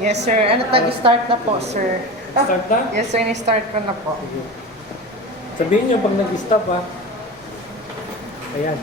Yes, sir. Ano, tag-start na po, sir. Start na? Yes, sir. Ni-start ko na po. Sige. Sabihin niyo pag nag-stop ha. Ayan.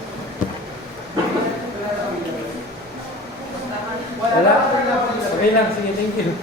Wala? Okay lang. Sige, thank you.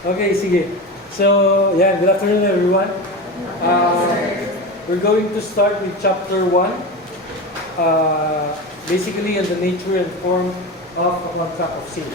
Okay, sige. So, yeah, good afternoon everyone. We're going to start with chapter 1. Basically on the nature and form of a contract of sale.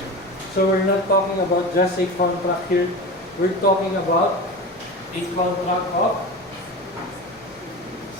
So we're not talking about just a contract here. We're talking about a contract of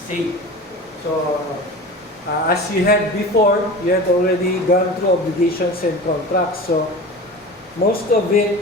sale. So as you had before, you had already gone through obligations and contracts. So most of it,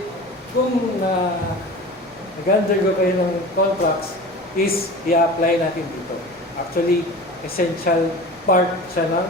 kung nag-undergo kayo ng contracts, is i-apply natin dito. Actually, essential part siya ng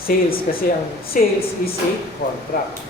sales kasi ang sales is a contract.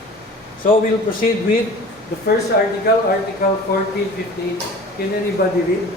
So we'll proceed with the first article, Article 1458. Can anybody read?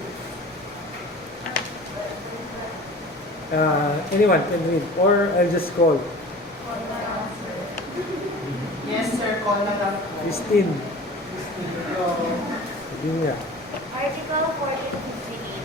Anyone can read, or I'll just call. Yes, sir. Call na lang po. Christine. Sabi niya. Article 1458.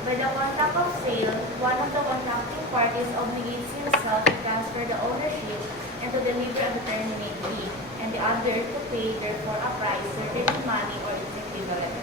By the contract of sale, one of the contracting parties obligates himself to transfer the ownership and to deliver and terminate it, and the other to pay therefore a price certain in money or its equivalent.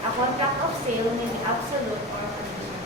A contract of sale may be absolute or conditional.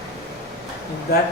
In that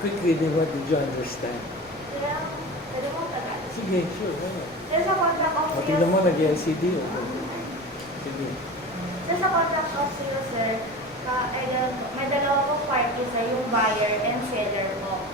quick reading, what did you understand? Pwede mo tagal. Sige, sure. There's a contract of O, sale. tignan mo, nag-LCD. Sige. There's a contract of sale, sir. May dalawa pong party sa yung buyer and seller mo.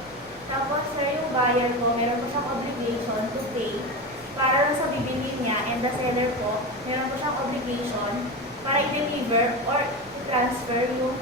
Tapos, sir, yung buyer po, meron po siyang obligation to pay para lang sa bibili niya, and the seller po, meron po siyang obligation para i-deliver or transfer yung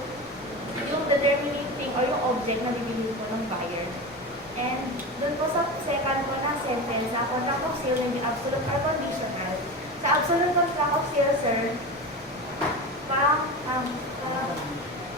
determinating or yung object na bibili po ng buyer. And dun po sa second po na sentence, sa contract of sale may be absolute or conditional. Sa absolute contract of sale, sir, parang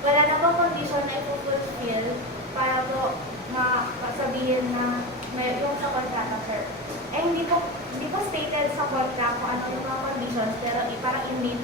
wala na pong condition na ipupulfill para po sabihin na may yung sa kontrata, sir. Eh, hindi po stated sa contract kung ano yung mga conditions, pero parang innate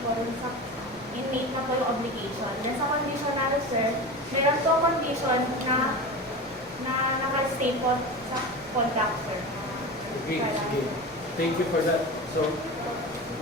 na po yung obligation. Then sa conditional, sir, meron po condition na naka-state po sa contract, sir. Okay, sige. Thank you for that. So,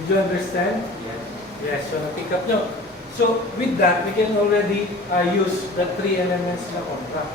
did you understand? Yes. Yes, so na-pick up nyo. So, with that, we can already use the three elements in the contract.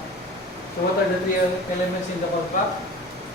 So, what are the three elements in the contract?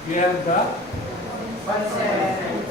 You have the Consent.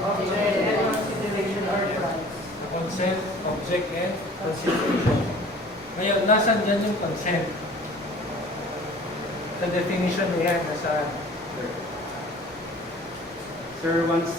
Object and consideration or price. consent, object, and consideration. Ngayon, nasan dyan yung consent? The definition niya, nasa Sir, once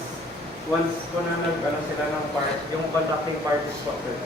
ko na sila ng part, yung contracting parties po, sir.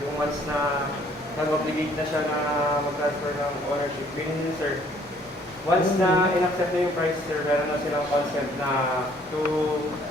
Yung once na nag-obligate na siya na mag-transfer ng ownership, meaning, sir, once na in-accept na yung price, sir, meron na silang consent na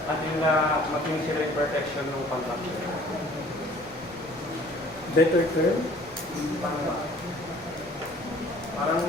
until na maging sila yung protection ng contract. better term. Parang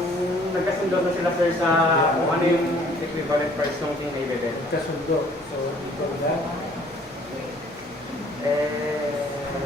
nagkasundo na sila, sir, sa kung ano yung equivalent price ng tinibili. Kasundo. So, ikaw na.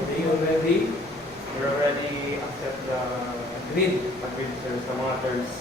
They already accept the agreed. agreed, sir, sa mga terms.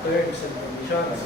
Terms and conditions.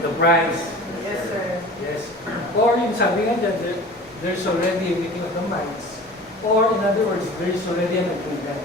The price. Yes, sir. Yes. Or yung sabi nga dyan, there's already a meeting of the minds. Or in other words, there's already an agreement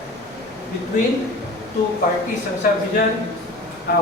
between two parties. Ang sabi dyan,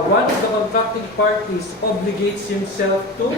one of the contracting parties obligates himself to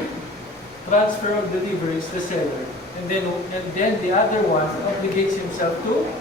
transfer of deliveries to the seller. And then the other one obligates himself to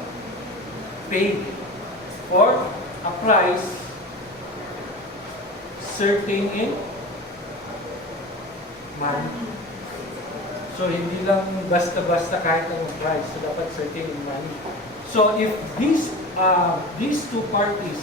pay for a price certain in money. So, hindi lang basta-basta kahit anong price. So, dapat certain in money. So, if these two parties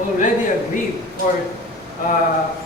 already agreed or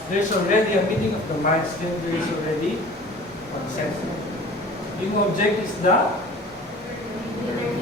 there's already a meeting of the minds, then there is already consent. Yung object is the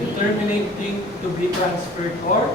determinating to be transferred or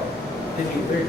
delivered.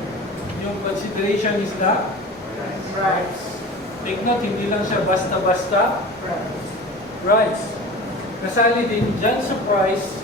Yung consideration is the Price. Take note, hindi lang siya basta-basta Price. price. Kasali din dyan sa price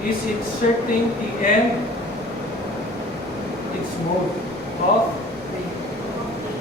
is its certainty and its mode of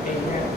payment.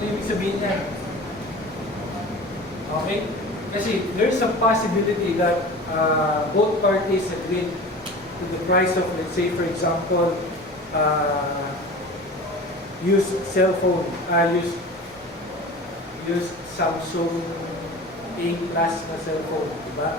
Ano ibig sabihin niya? Okay? Kasi there's a possibility that both parties agreed to the price of, let's say, for example, use cell phone, use Samsung A Plus na cellphone, diba?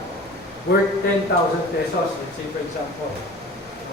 Worth 10,000 pesos, let's say for example.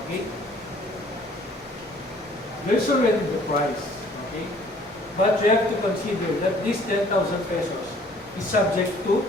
Okay? There's already the price, okay? But you have to consider that this 10,000 pesos is subject to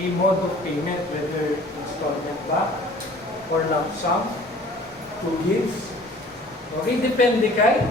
a mode of payment, whether installment ba, or lump sum, 2 years. Okay, depende kay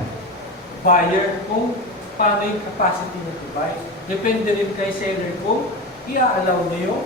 buyer kung paano yung capacity niya to buy. Depende rin kay seller kung i-allow na yung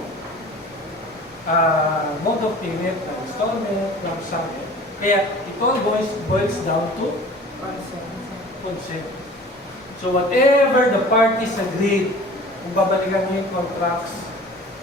mode of payment, installment, lump sum. Kaya it all boils down to consent. So whatever the parties agreed, kung babalikan mo yung contracts,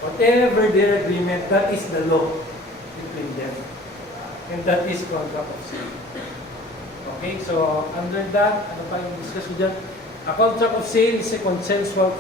whatever their agreement, that is the law between them. And that is contract of sale. Okay, so under that, ano pa yung discuss ko dyan? A contract of sale is a consensual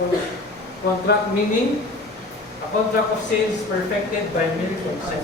contract, meaning a contract of sale is perfected by mere consent.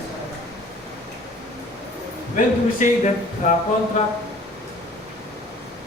When do we say that a contract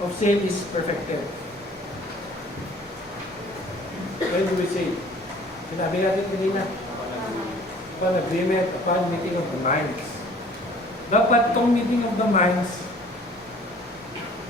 of sale is perfected? When do we say? Sinabi natin kanina. Upon agreement, upon meeting of the minds. Dapat itong meeting of the minds,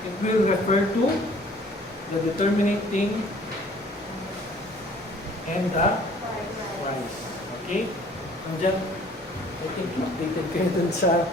it will refer to the determinating and the price. Okay? Nandiyan, I think updated kayo dun sa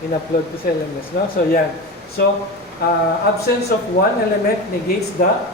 in-upload ko sa LMS, no? So, yan. So, absence of one element negates the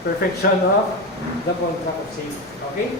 perfection of the contract of sale. Okay?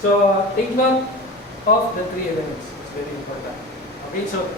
So, take note of the 3 elements. It's very important. Okay? So,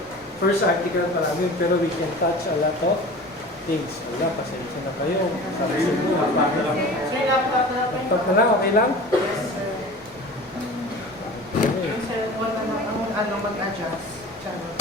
first article pa namin, pero we can touch a lot of things. Wala, pasensya na kayo. Sabi sa inyo, laptop na lang. Sir, laptop na lang. Laptop na lang, okay lang? Yes, sir. Okay. Yung sir, wala na ang mag-adjust. Channel.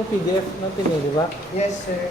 PDF natin eh, di ba? Yes, sir.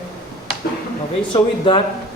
Okay, so with that,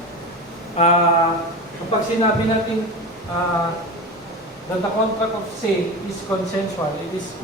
kapag sinabi natin that the contract of sale is consensual, it is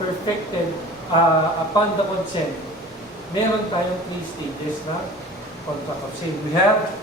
perfected upon the consent, meron tayong 3 stages na contract of sale. We have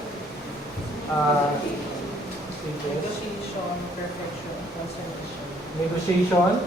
Negotiation, perfection, consummation. negotiation,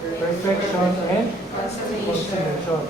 perfection, and consummation.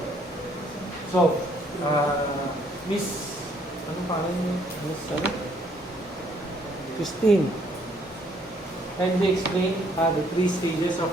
So, Miss, ano pangalan niyo? Miss, ano? Christine, kindly explain the 3 stages of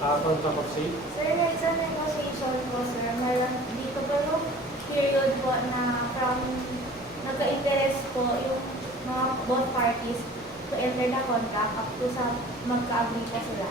contract of sale. Sir, sa negotiation po, sir, meron dito po yung period po na from nagka-interest po yung mga both parties to enter the contract up to sa magka-agree po sila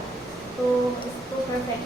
to perfect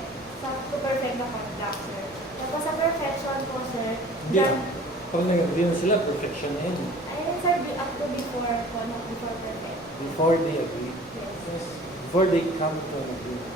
the contract, sir. Tapos sa perfection po, sir, Yeah. Pag nag-agree na sila, perfection na yun. ayun, sir, up to before po, not before perfect. Before they agree. Yes. Yes. Before they come to an agreement.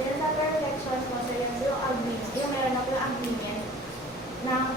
Then sa perfection po, sir, yung agreement, yung meron na po yung agreement,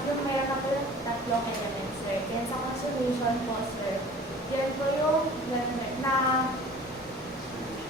yung meron na po yung 3 elements, sir. Then sa consummation po, sir, yan po yung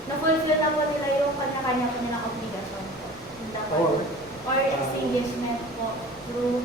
na-fulfill na po nila yung kanya-kanya po nilang obligasyon po. Or extinguishment po through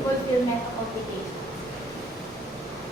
fulfillment of obligation.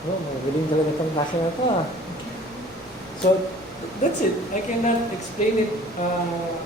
No, magaling talaga itong klase na ito ah. So, that's it. I cannot explain it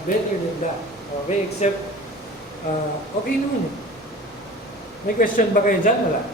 better than that. Okay, except, okay naman. May question ba kayo dyan? Wala.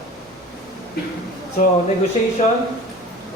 So, negotiation.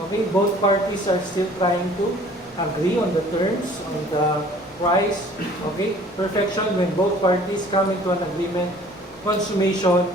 Okay, both parties are still trying to agree on the terms, on the price. Okay, perfection when both parties come into an agreement. Consummation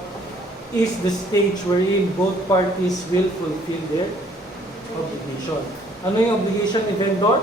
is the stage wherein both parties will fulfill their obligation. Ano yung obligation ni vendor?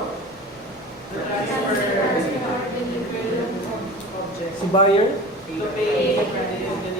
Si buyer? To pay the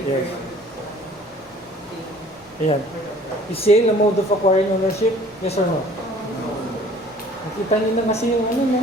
Yes. delivery. Ayan. Is sale a mode of acquiring ownership? Yes or no? Nakita niyo na kasi yung ano, no?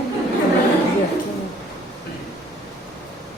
Yes.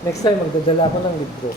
Next time, magdadala ko ng libro.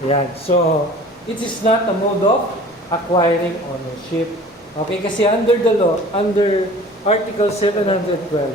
Ayan. So, it is not a mode of acquiring ownership. Okay? Kasi under the law, under Article 712,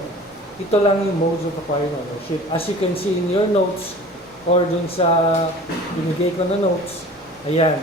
ito lang yung modes of acquiring ownership. As you can see in your notes, or dun sa binigay ko na notes, ayan.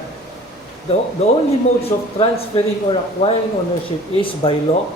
The only modes of transferring or acquiring ownership is by law,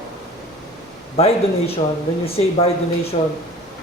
by donation. When you say by donation,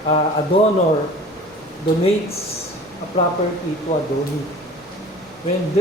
a donor donates a property to a donee. When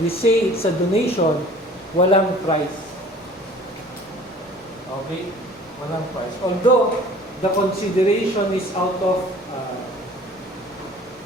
we say it's a donation, walang price. Okay? Walang price. Although, the consideration is out of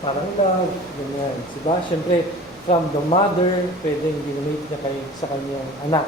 parang love, ganyan. Diba? Siyempre, from the mother, pwedeng dinonate niya sa kanyang anak.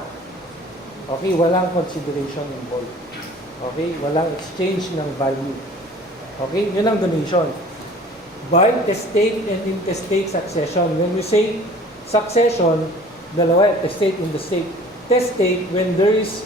Okay? Walang consideration involved. Okay? Walang exchange ng value. Okay? Yun ang donation. By testate and intestate succession. When we say succession, dalawa, testate and intestate. Testate, when there is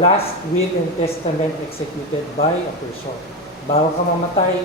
last will and testament executed by a person. Bago ka mamatay,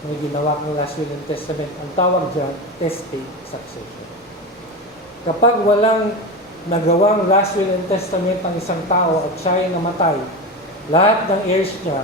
may ginawa kang last will and testament. Ang tawag dyan, testate succession. Kapag walang nagawang last will and testament ang isang tao at siya ay namatay, lahat ng heirs niya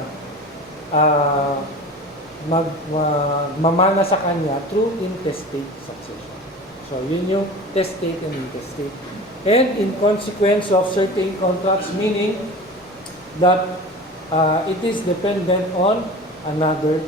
mamana sa kanya through intestate succession. So, yun yung testate and intestate. And in consequence of certain contracts, meaning that it is dependent on another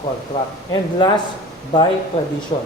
contract. And last, by tradition.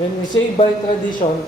When we say by tradition,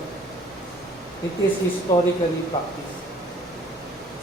it is historically practiced.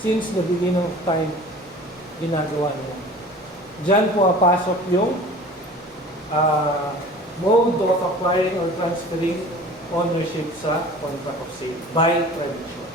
Since the beginning of time, ginagawa nila. Diyan pumapasok yung mode of acquiring or transferring ownership sa contract of sale by tradition.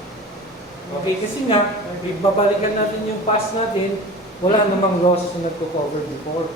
Okay, kasi nga, babalikan natin yung past natin, wala namang laws na nagko-cover before.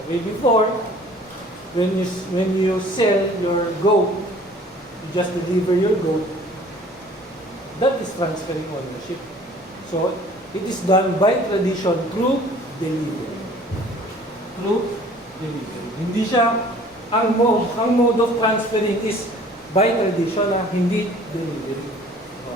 Okay, before, when you sell your goat, you just deliver your goat, that is transferring ownership. So, it is done by tradition through delivery. Through delivery. Hindi siya, ang mode of transferring is by tradition, hindi delivery.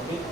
Okay?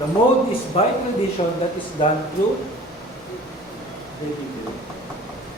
The mode is by tradition that is done through delivery.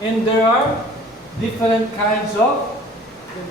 And there are different kinds of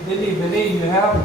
delivery. You have,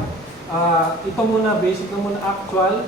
ito muna, basic muna, actual,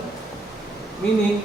meaning,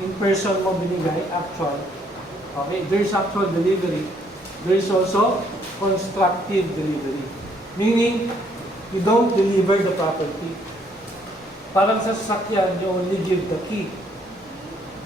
in person mo binigay, actual. Okay? There's actual delivery. There's also constructive delivery. Meaning, you don't deliver the property. Parang sa sasakyan, you only give the key.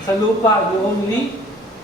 Sa lupa, you only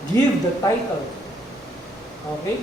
give the title. Okay?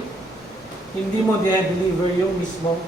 Hindi mo deliver yung mismong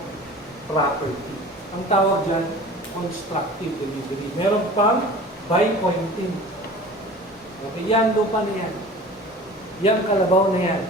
property. Ang tawag dyan, constructive delivery. Meron pang by pointing. Okay, yan, lupa na yan. Yan, kalabaw na yan.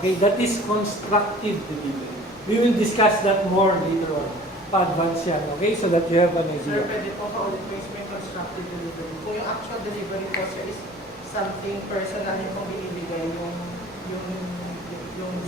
Okay, that is constructive delivery. We will discuss that more later on. Pa-advance yan, okay? So that you have an Sir, idea. pwede po paulit po yung constructive delivery. Kung yung actual delivery po, sir, is something personal yung pong binibigay, yung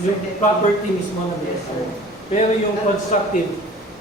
Yung property mismo na Yes, sir. Pero yung constructive,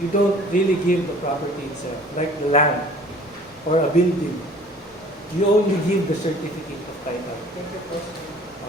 you don't really give the property itself, like the land or a building. You only give the certificate of title. Thank you po, sir.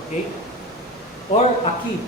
Okay? Or a key.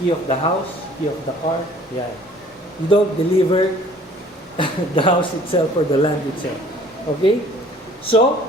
Key of the house, key of the car. Yeah. You don't deliver the house itself or the land itself. Okay? So,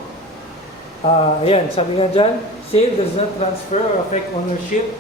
ayan, sabi nga dyan, sale does not transfer or affect ownership.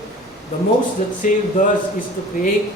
The most that sale does is to create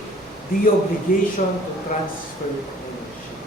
the obligation to transfer ownership.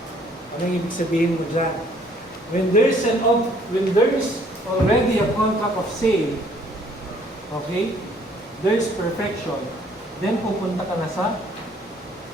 Ano yung ibig sabihin mo dyan? When there is already a contract of sale, okay, there is perfection, then pupunta ka na sa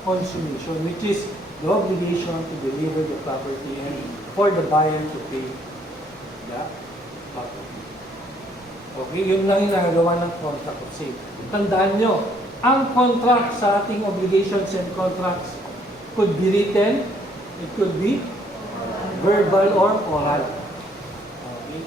consummation, which is the obligation to deliver the property and for the buyer to pay the property. Okay, yun lang yung nagagawa ng contract of sale. Tandaan nyo, ang contract sa ating obligations and contracts Could be written, it could be verbal or oral. Okay.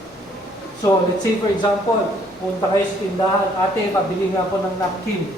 So, let's say for example, punta kayo sa tindahan, ate, pabili nga po ng napkin.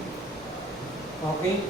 Okay?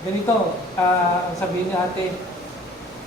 Ganito, ang sabihin ni ate,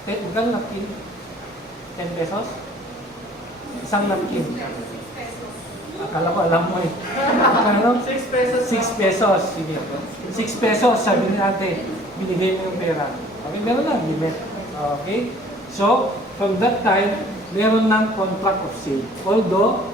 magkano napkin? 10 pesos? Isang napkin. Akala ko alam mo eh. Ano? 6 pesos. 6 pesos. Sige. 6 pesos, sabi ni ate, binigay mo yung pera. Okay, meron lang limit. Okay? So, from that time, meron ng contract of sale. Although,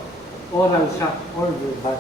oral siya or verbal.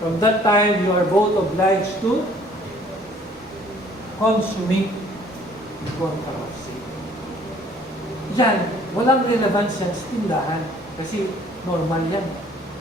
From that time, you are both obliged to consummate the contract of sale. Yan, walang relevance yan sa tindahan kasi normal yan.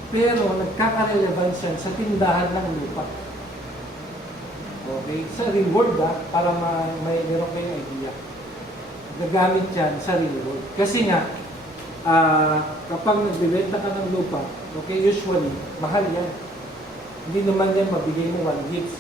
Pero nagkaka-relevance yan sa tindahan ng lupa. Okay? Sa real world para may meron kayong idea. Nagamit yan sa real world. Kasi nga, kapag nagbibenta ka ng lupa, okay, usually, mahal yan. Hindi naman yan mabigay mo 1 gift,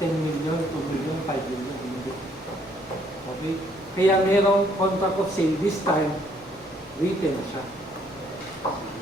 10 million, 2 million, 5 million, hindi. Okay? Kaya merong contract of sale, this time, written siya.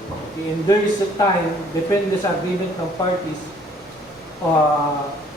Okay, and there is a time, depende sa agreement ng parties,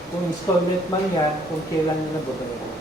kung installment man yan, kung kailan nila babayaran.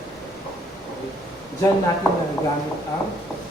Okay. Diyan natin nagagamit ang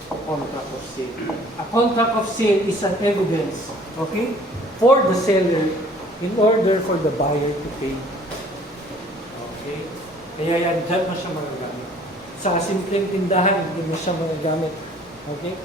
contract of sale. A contract of sale is an evidence, okay, for the seller in order for the buyer to pay. Okay? Kaya yan, dyan mo siya magagamit. Sa simpleng tindahan, hindi mo siya magagamit. Okay?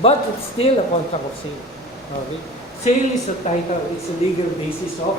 But it's still a contract of sale. Okay? Sale is a title, it's a legal basis of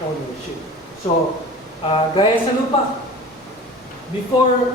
ownership. So, gaya sa lupa, before,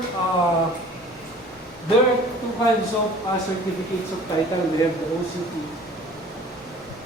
there are two kinds of certificates of title. We have the OCT,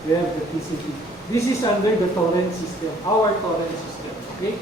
we have the TCT. This is under the torrent system, our torrent system. Okay?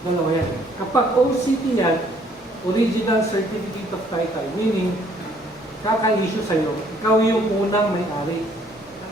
Dalawa yan. Kapag OCT yan, original certificate of title, meaning, kaka-issue sa'yo, ikaw yung unang may-ari.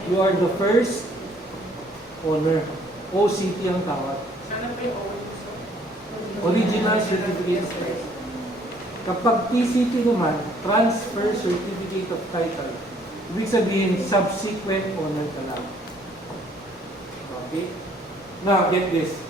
You are the first owner. OCT ang tawag. Sana po yung Original certificate of title. Kapag TCT naman, transfer certificate of title. Ibig sabihin, subsequent owner ka lang. Okay? Now, get this.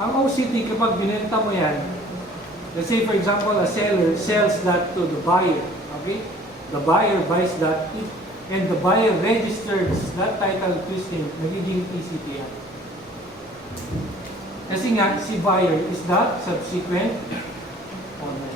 Ang OCT, kapag binenta mo yan, let's say for example, a seller sells that to the buyer. Okay? The buyer buys that, and the buyer registers that title to his name, nagiging TCT yan. Kasi nga, si buyer is the subsequent owner.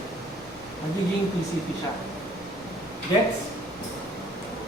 Nagiging TCT siya. Gets?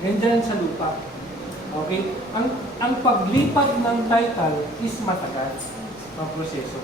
And then sa lupa. Okay? Ang paglipat ng title is matagal ang proseso.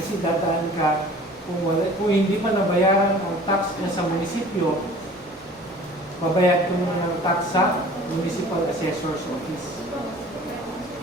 Kasi dadaan ka, kung hindi pa nabayaran ang tax niya sa munisipyo, babayad ko ng tax sa Municipal Assessor's Office.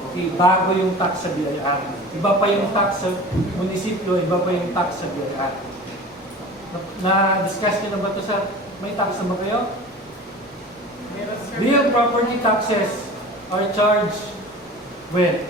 Okay, bago yung tax sa BIR. Iba pa yung tax sa munisipyo, iba pa yung tax sa BIR. Na-discuss nyo na ba ito sa, may tax na ba kayo? Real property taxes are charged when?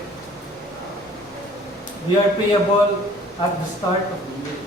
They are payable at the start of the year.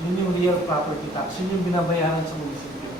Yun yung real property tax. Yun yung binabayaran sa munisipyo.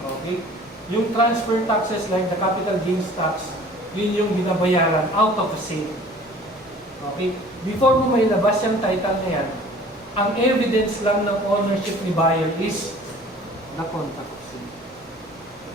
Okay? Yung transfer taxes like the capital gains tax, yun yung binabayaran out of the sale. Okay? Before mo may labas yung title na yan, ang evidence lang ng ownership ni buyer is the contract of sale.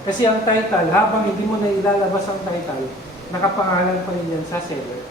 Kasi ang title, habang hindi mo na ilalabas ang title, nakapangalan pa rin yan sa seller.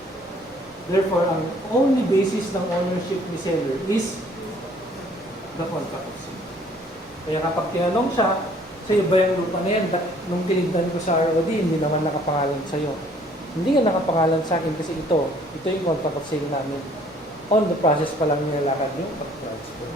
Therefore, ang only basis ng ownership ni seller is the contract of sale. Kaya kapag tinanong siya, sa'yo ba yung lupa na yan? Nung tinignan ko sa ROD, hindi naman nakapangalan sa'yo. Hindi nga nakapangalan sa akin kasi ito yung contract of sale namin. On the process pa lang nilalakad yung transfer.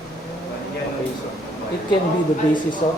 Okay, so it can be the basis of,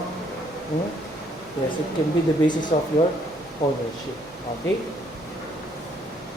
yes, it can be the basis of your ownership. Okay?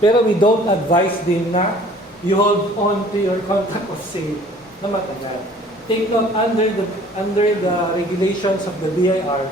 Pero we don't advise din na you hold on to your contract of sale na matagal. Take note, under the regulations of the BIR,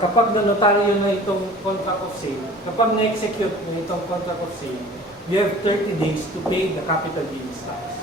kapag nanotaryo na itong contract of sale, kapag na-execute na itong contract of sale, you have 30 days to pay the capital gains tax.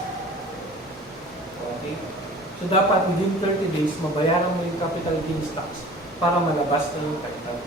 Okay? So dapat within 30 days, mabayaran mo yung capital gains tax para malabas na yung capital.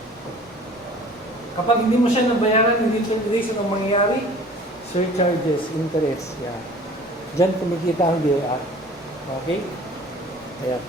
Kapag hindi mo siya nabayaran within 30 days, anong mangyayari? Surcharges, interest. Yeah. Diyan kumikita ang BIR. Okay? Ayan.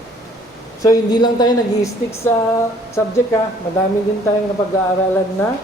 So hindi lang tayo nag-i-stick sa subject ha. Madami din tayong napag-aaralan na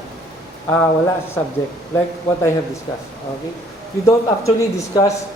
wala sa subject. Like what I have discussed. Okay? We don't actually discuss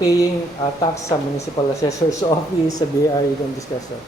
paying tax sa municipal assessor's office, sa BIR, we don't discuss that.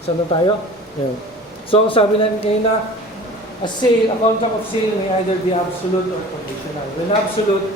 So ano tayo? Ayan. So sabi natin kayo na a contract of sale may either be absolute or conditional. When absolute,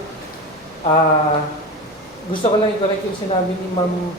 gusto ko lang i-correct yung sinabi ni Ma'am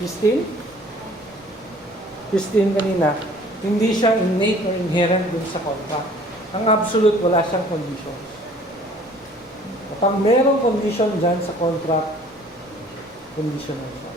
Christine kanina, hindi siya innate or inherent dun sa contract. Ang absolute, wala siyang conditions. Kapag merong condition dyan sa contract, conditional siya.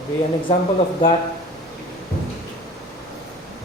Okay, an example of that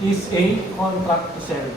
is a contract to sell.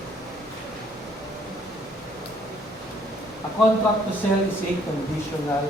A contract to sell is a conditional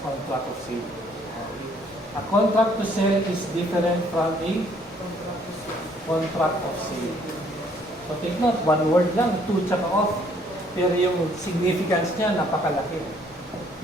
contract of sale. Okay. A contract to sell is different from a contract of sale. So take note, one word lang, to tsaka off. Pero yung significance niya, napakalaki.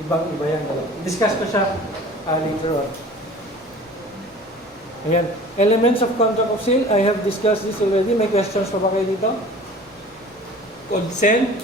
Ibang-iba yan. Discuss ko siya later on. Ayan. Elements of contract of sale, I have discussed this already. May questions pa ba kayo dito? Consent?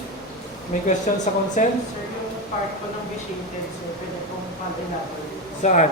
May questions sa consent? Sir, yung part ko ng vitiated, sir, pwede kong pag-elaborate. Saan?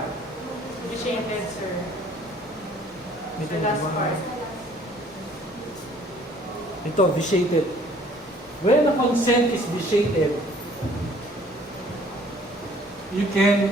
Vitiated, sir. Sa last part. Ito, vitiated. When a consent is vitiated, you can,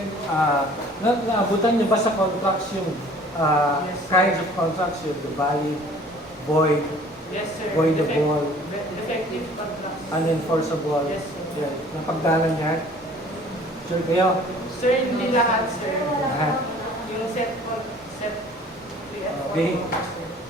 naabutan niyo ba sa contracts yung Yes, kinds of contracts, yung the valid, void, Yes, sir. voidable, Defective contracts. unenforceable. Yes, sir. Yan. Napagdalan yan. Sure kayo? Sir, hindi lahat, sir. Lahat. Yung set Okay.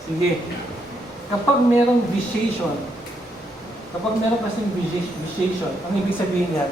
Sige. Kapag merong vitiation, kasing vitiation, ang ibig sabihin yan,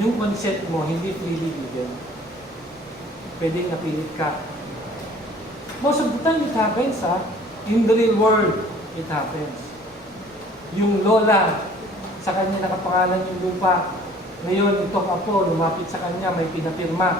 yung consent mo hindi freely given. Pwedeng napilit ka. Most of the time it happens in the real world, it happens. Yung lola, sa kanya nakapangalan yung lupa. Ngayon, itong apo, lumapit sa kanya, may pinapirma.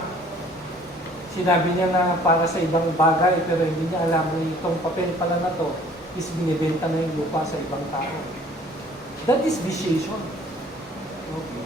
Sinabi niya na para sa ibang bagay, pero hindi niya alam na itong papel pala na to is binibenta na yung lupa sa ibang tao. That is vitiation. Okay.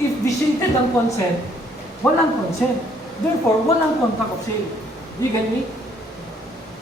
If vitiated ang consent, walang consent. Therefore, walang contract of sale. Do you get me?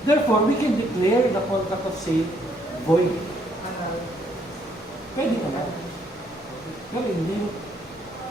Therefore, we can declare the contract of sale void. Pwede naman. Pero hindi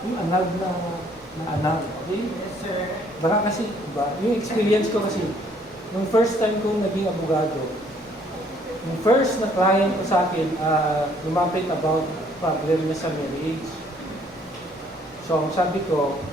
yung annulled na annulled. Okay? Yes, sir. Baka kasi, iba, yung experience ko kasi, nung first time ko naging abogado, yung first na client ko sa akin, lumapit about problem niya sa marriage. So, ang sabi ko,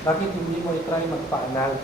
bakit hindi mo i-try magpa-anal?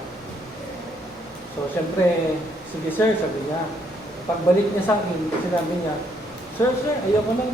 So, syempre, sige sir, sabi niya. Pagbalik niya sa akin, sinabi niya, Sir, ayoko nang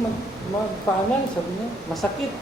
magpa-anal. Sabi niya, masakit.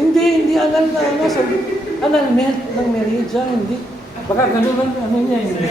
Hindi anal na ano. Sabi, annulment ng marriage, hindi. Baka ganun lang, ano niya, hindi.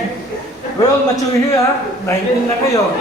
We're all mature here, ha? 19 na kayo.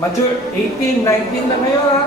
Mature, 18, 19 na kayo, ha?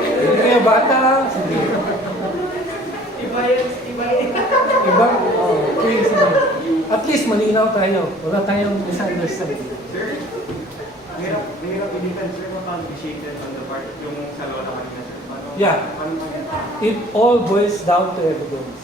Hindi kayo bata, ha? Sige. Iba yun. Iba? Oo, please. At least malinaw tayo. Wala tayong misunderstanding. Sir, mahirap ilitan, sir, mapag-vitiated on the part yung sa lola kanina, sir. Yeah. It all boils down to evidence.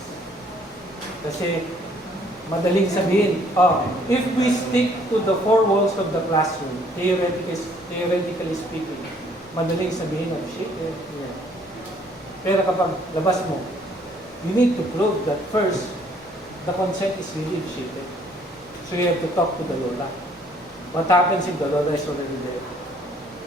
Kasi, madaling sabihin, if we stick to the four walls of the classroom, theoretically speaking, madaling sabihin of shit. Yeah. Pero kapag labas mo, you need to prove that first, the consent is really vitiated. So you have to talk to the lola. What happens if the lola is already dead?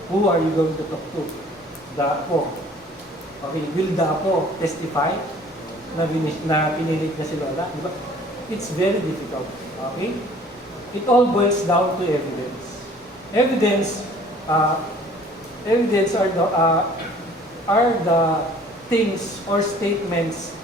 Who are you going to talk to? The apo. Okay, will the apo testify na pinilit niya si lola? Diba? It's very difficult. Okay? It all boils down to evidence. Evidence are the things or statements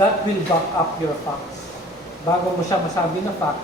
that will back up your facts. Bago mo siya masabi na fact,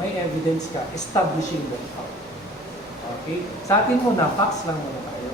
may evidence ka establishing that fact. Okay? Sa atin muna, facts lang muna tayo.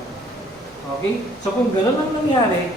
Okay? So kung gano'n ang nangyari,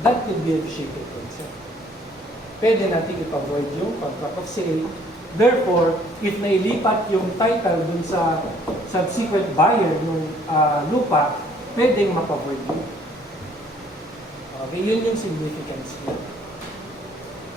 that will be a vitiated consent. Pwede natin ipavoid yung contract of sale. Therefore, if nailipat yung title dun sa subsequent buyer ng lupa, pwedeng mapavoid yun. Okay? Yun yung significance niya.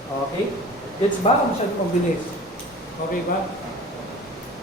Okay? Gets ba? Masyadong mabilis. Okay ba?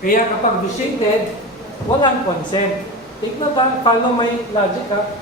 Kaya kapag vitiated, walang consent. Take note ha, follow my logic ha.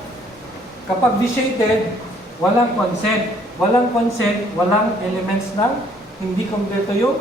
Kapag vitiated, walang consent. Walang consent, walang elements ng hindi kompleto yung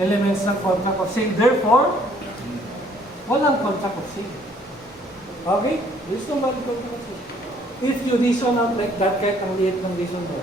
elements ng contract of sale. Therefore, walang contract of sale. Okay? There's no valid contract of sale. If you reason out like that, kahit ang liit ng reason mo,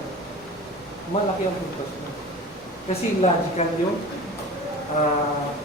malaki ang puntos mo. Kasi logical yung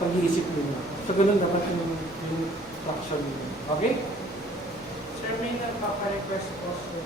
pag-iisip nyo. So, ganun dapat yung traction nyo. Okay? Sir, may nagpapa-request po, sir.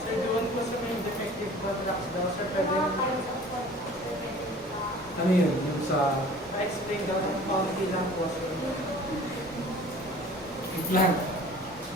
Sir, doon po sa may defective contracts daw, sir, pwede Ano yun? Yung sa... pa-explain daw ng konti lang po, sir. Yan.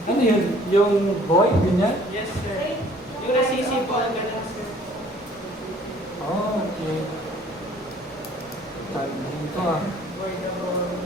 Ano yun? Yung boy? Ganyan? Yes, sir. Yung resisi po, ganun, sir. Oh, okay. Talihin ito ah. Voidable,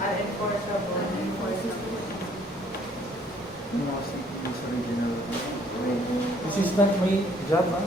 unenforceable, enforceable. This is not my job ah.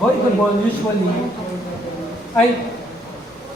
Voidable usually ay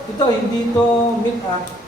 ito hindi to meet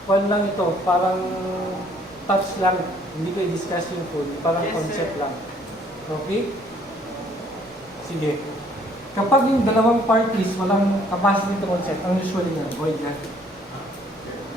kwan lang ito, parang touch lang, hindi ko i-discuss yung full, parang Yes, concept sir. lang. Okay? Sige. Kapag yung dalawang parties walang capacity to consent, ang usually nga void yan.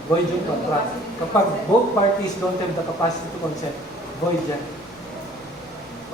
Void yung contract. Kapag both parties don't have the capacity to consent, void yan.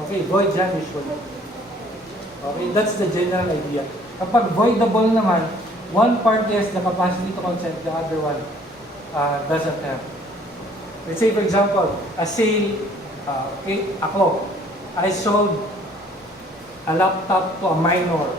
Okay, void yan usually. Okay, that's the general idea. Kapag voidable naman, one party has the capacity to consent, the other one doesn't have. Let's say for example, a sale, okay, I sold a laptop to a minor.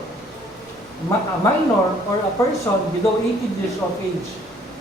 A minor or a person below 18 years of age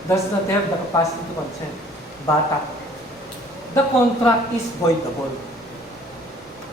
does not have the capacity to consent. Bata. The contract is voidable.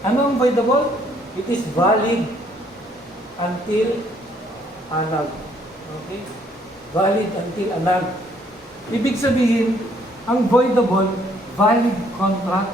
Ano ang voidable? It is valid until annulled. Okay? Valid until annulled. Ibig sabihin, ang voidable, valid contract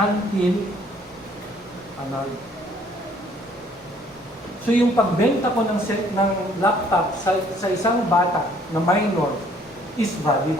until annulled. So yung pagbenta ko ng laptop sa isang bata na minor is valid.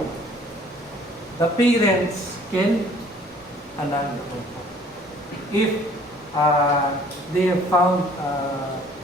The parents can annul the contract. If they have found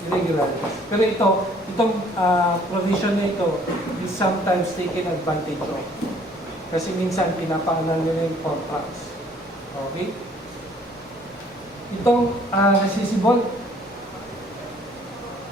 irregularities. Pero itong provision na ito is sometimes taken advantage of. Kasi minsan pinapa-annul nila yung contracts. Okay? Itong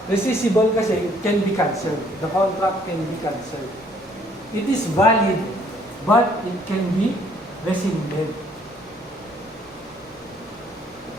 rescissible kasi can be cancelled. The contract can be cancelled. It is valid, but it can be rescinded.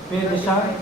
Pwede siya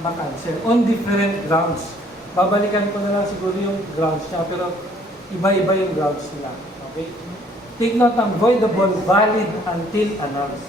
ma-cancel on different grounds. Babalikan ko na lang siguro yung grounds niya, pero iba-iba yung grounds nila. Okay? Take note ng voidable, valid until annulled.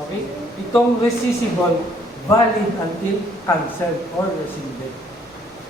Okay? Itong rescissible, valid until cancelled or rescinded.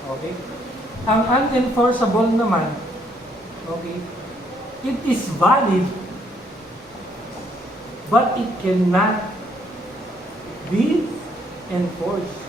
Okay? Ang unenforceable naman, okay, it is valid, but it cannot be enforced.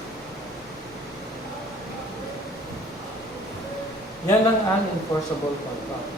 Yan ang unenforceable contract.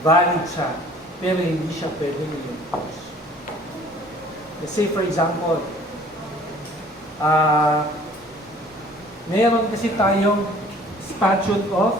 Valid siya, pero hindi siya pwedeng i-enforce. Let's say for example, mayroon kasi tayong statute of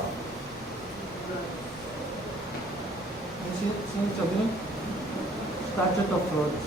statute of frauds.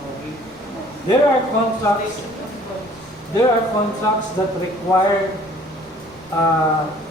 Okay. There are contracts that require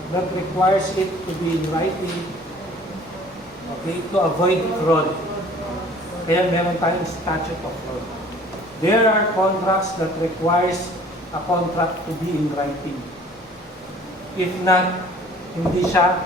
that requires it to be in writing, okay, to avoid fraud. Kaya meron tayong statute of fraud. There are contracts that requires a contract to be in writing. If not, hindi siya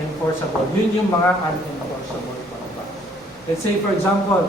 enforceable. Yun yung mga unenforceable contracts. Let's say, for example,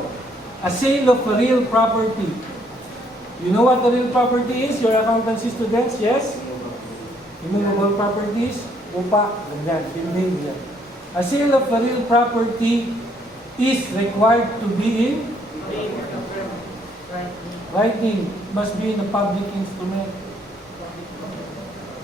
a sale of a real property. You know what the real property is? Your accountancy students, yes? Immovable properties, upa, ganyan, building, yan. A sale of a real property is required to be in writing. Must be in a public instrument.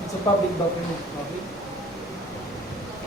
It's a public document. Okay?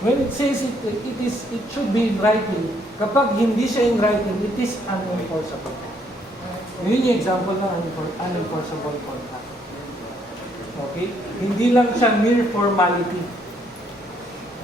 When it says it should be in writing, kapag hindi siya in writing, it is unenforceable. Yun yung example ng unenforceable contract. Okay? Hindi lang siya mere formality.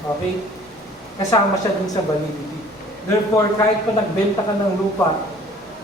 Okay? Kasama siya dun sa validity. Therefore, kahit pa nagbenta ka ng lupa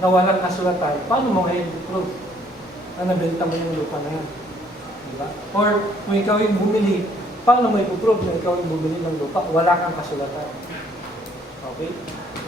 na walang kasulatan, paano mo ngayon i-prove na nabenta mo yung lupa na yan? Diba? Or kung ikaw yung bumili, paano mo i-prove na ikaw yung bumili ng lupa? Wala kang kasulatan. Okay?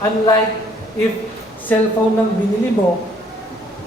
Unlike if cellphone lang binili mo,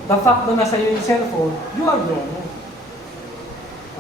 the fact na nasa iyo yung cellphone, you are the owner.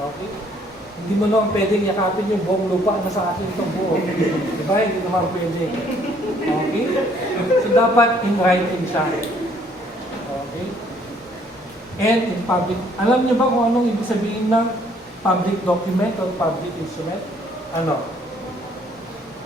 Okay? Hindi mo naman pwedeng yakapin yung buong lupa na sa akin itong buo. Diba? Hindi naman pwede. Okay? So, dapat in writing siya. Okay? And in public, alam niyo ba kung anong ibig sabihin ng public document or public instrument? Ano?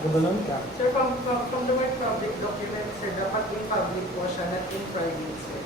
Gumanon ka? Sir, from the word public document, sir, dapat in public po siya, not in private, sir.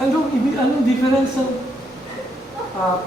Anong difference ng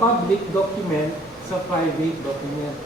public document sa private document?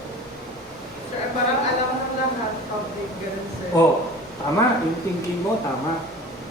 Sir, parang alam ng lahat, public, ganun, sir. Oh, tama. Yung thinking mo, tama.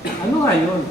Ano nga yun?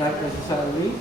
Not necessarily.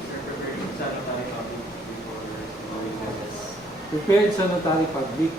Prepared sa notary public.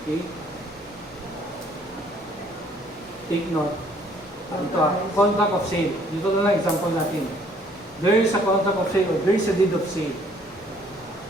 Okay? Take note. Ito, contract of sale. Dito na lang example natin. There is a contract of sale or there is a deed of sale.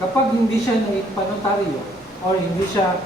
Kapag hindi siya panotaryo or hindi siya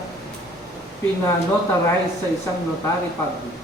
pinanotarize sa isang notary public,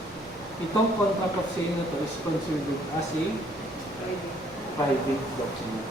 itong contract of sale na to is considered as a private document.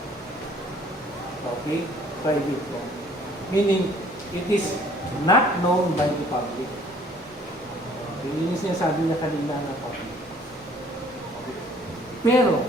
Okay? Private document. Meaning, it is not known by the public. Yun yung sinasabi niya kanina na public. Pero,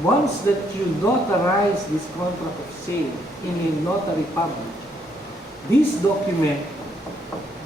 once that you notarize this contract of sale in a notary public, this document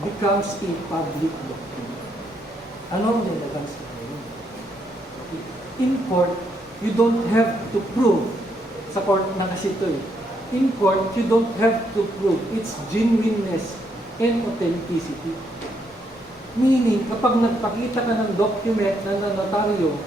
becomes a public document. Ano ang relevance na yun? In court, you don't have to prove, sa court na kasi ito eh, in court, you don't have to prove its genuineness and authenticity. Meaning, kapag nagpakita ka ng document na notaryo,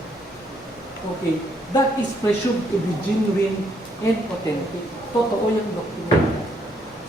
okay, that is presumed to be genuine and authentic. Totoo yung document.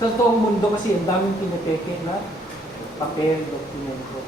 Sa toong mundo kasi, ang daming pinapeke na papel, dokumento.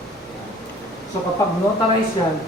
So kapag notarize yan,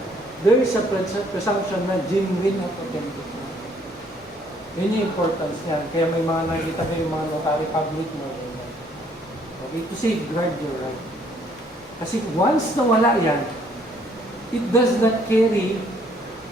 there is a presumption na genuine at authentic. Yun yung importance niyan. Kaya may mga nakikita kayo yung mga notary public mo. Okay, to safeguard your right. Kasi once nawala yan, it does not carry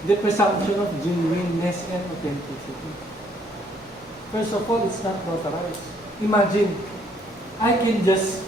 the presumption of genuineness and authenticity. First of all, it's not notarized. Imagine, I can just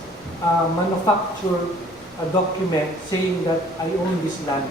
manufacture a document saying that I own this land,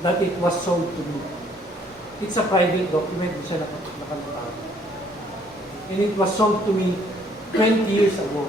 that it was sold to me. It's a private document, hindi siya nakalutang. And it was sold to me 20 years ago.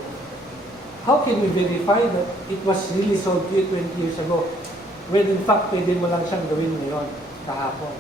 How can we verify that it was really sold to you 20 years ago? When in fact, pwede mo lang siyang gawin ngayon, kahapon.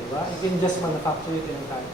Diba? You can just manufacture it anytime.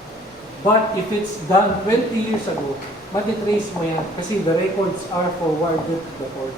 But if it's done 20 years ago, matitrace mo yan kasi the records are forwarded to the court.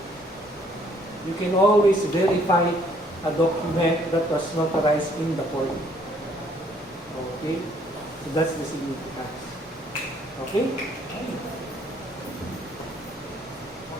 You can always verify a document that was notarized in the court. Okay? So that's the significance. Okay?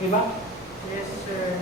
Okay ba? Yes, sir.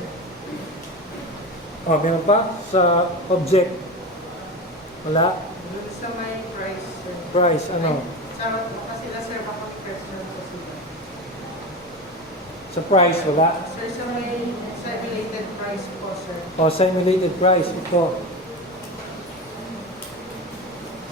Oh, meron pa sa object. Wala. Doon sa may price, sir. Price, ano? Sarap mo kasi na, sir, baka question ko sila. Sa price, wala. Sir, sa may, sa related O, simulated price. Ito.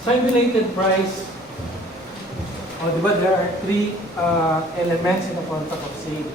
Simulated price. O, di ba there are three elements in a contract of sale.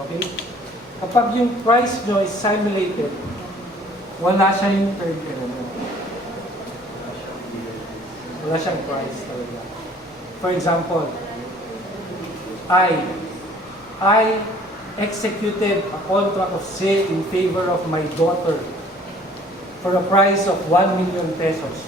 Okay? Kapag yung price nyo is simulated, wala siya yung third element. Wala siyang price talaga. For example, I executed a contract of sale in favor of my daughter for a price of 1 million pesos.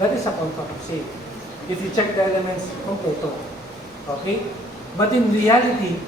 That is a contract of sale. If you check the elements, kompleto. Okay? But in reality,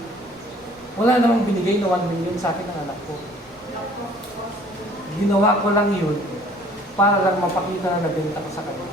wala namang binigay na 1 million sa akin ng anak ko. Ginawa ko lang yun para lang mapakita na nabenta ko sa kanya.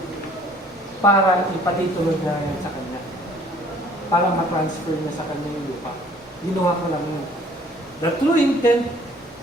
Para ipatituloy na yan sa kanya. Para ma-transfer niya sa kanya yung lupa. Ginawa ko lang yun. The true intent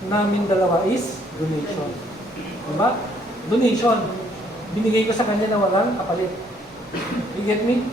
namin dalawa is donation. Diba? Donation. Binigay ko sa kanya na walang kapalit. You get me?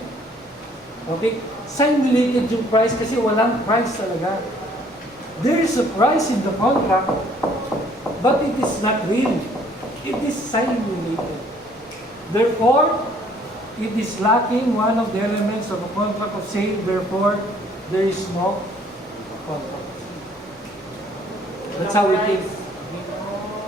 Okay? Simulated yung price kasi walang price talaga. There is a price in the contract, but it is not real. It is simulated. Therefore, it is lacking one of the elements of a contract of sale. Therefore, there is no contract. That's how it is.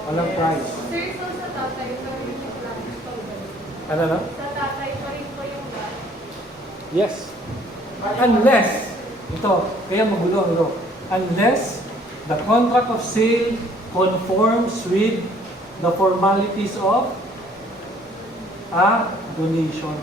Walang price. Sir, so sa tatay pa rin yung plans po ba? Ano na? Sa tatay pa rin po yung plan? Yes. Unless, ito, kaya magulo, ito. Unless the contract of sale conforms with the formalities of a donation.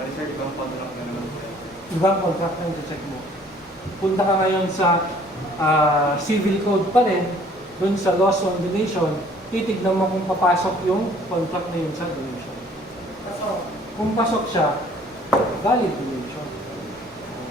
Pero sir, ibang contract na naman sir. Ibang contract na check mo. Punta ka ngayon sa civil code pa rin, dun sa laws on donation, titignan mo kung papasok yung contract na yun sa donation. Kung pasok siya, valid donation.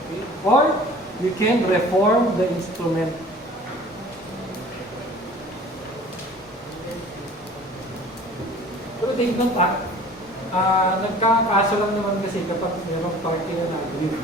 Okay? Or, you can reform the instrument. Pero tignan pa, nagkakaso lang naman kasi kapag mayroong party na nag-agree.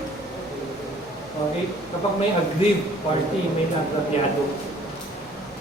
Okay? Kapag may aggrieved party, may nagrabyado.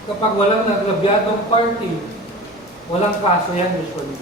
Kapag walang nagrabyadong party, walang kaso yan usually.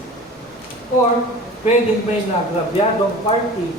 Or, pwedeng may nagrabyadong party,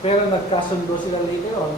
pero nagkasundo sila later on,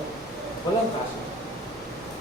walang kaso.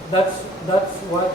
That's what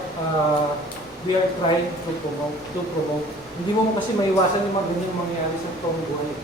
we are trying to promote. Hindi mo kasi maiwasan yung mga ganyang mangyayari sa toong buhay.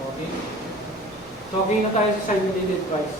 Okay? So, okay na tayo sa simulated price.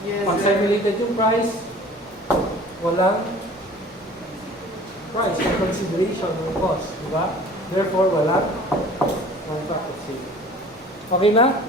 Yes, Pag sir. simulated yung price, walang price or consideration ng cost. Diba? Therefore, walang contract of sale. Okay na?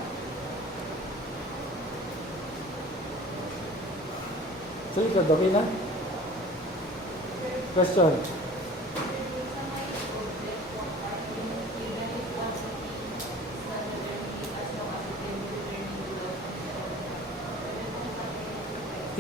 So, ito, okay na? Question?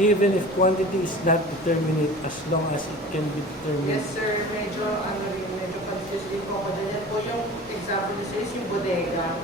Even if quantity is not determinate as long as it can be determined. Yes, sir. Medyo confused din po ako dyan. Yan po yung example niyo, sir, is yung bodega.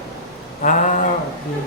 Okay.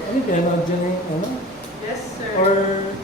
Ano, pinanood dyan yung ano? Yes, sir. Or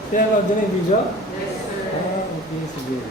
pinanood dyan yung video? Yes, sir. Okay, sige.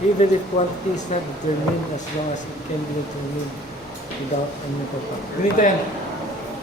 Even if quantity is not determined as long as it can be determined without any purpose. Ganito yan.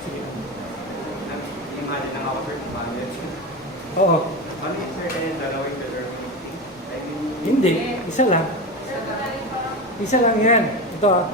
Sige. Imagine lang ako sir, imagine. Oo. Ano yung sir na yung dalawang determinating? I mean, Hindi. Isa lang. Sa tatay parang Isa lang yan. Ito ah.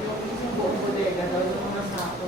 Yung isang buong bodega daw, yung mga sako.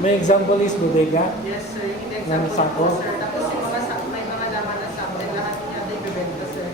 May example is bodega. Yes, sir. Yung Ng example sako? po, sir. Tapos yung mga sako, may mga laman na sako. And lahat niya ay bibenta, sir.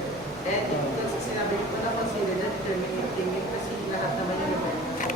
And ito sa sinabi ko na consider na determinating yun kasi lahat naman yung bibenta.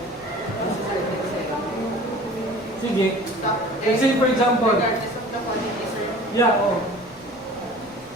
Kasi sir, Sige. stop. Let's say for example, Regardless of the quantity, sir. yeah, oh.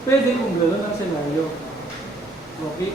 Pwede kung gano'n ang scenario. Okay?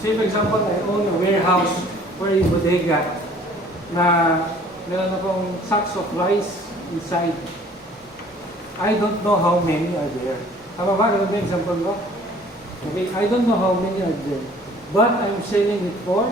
Say for example, I own a warehouse or a bodega na meron akong sacks of rice inside. I don't know how many are there. Tama ba? Ganun ba yung example ko? Okay, I don't know how many are there. But I'm selling it for,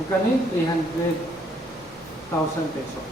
magkano yun? 300 pesos.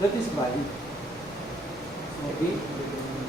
That is valid. Okay?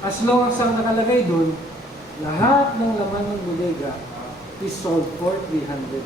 As long as ang nakalagay dun, lahat ng laman ng bodega is sold for 300,000.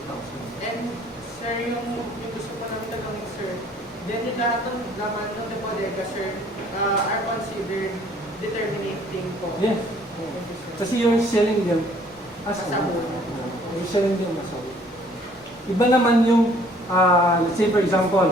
And sir, yung gusto ko namin tanongin sir, then yung lahat ng laman ng bodega sir, are considered determinating po. Yes. Thank you, sir. Kasi you're selling them as a As a whole. You're selling them as a whole. Iba naman yung, let's say for example,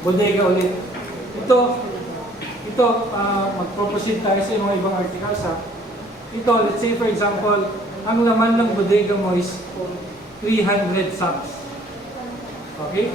bodega ulit. Ito, mag-proceed tayo sa mga ibang articles ha. Ito, let's say for example, ang laman ng bodega mo is 300 sacks. Okay?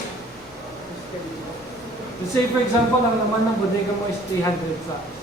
Let's say for example, ang laman ng bodega mo is 300 sacks.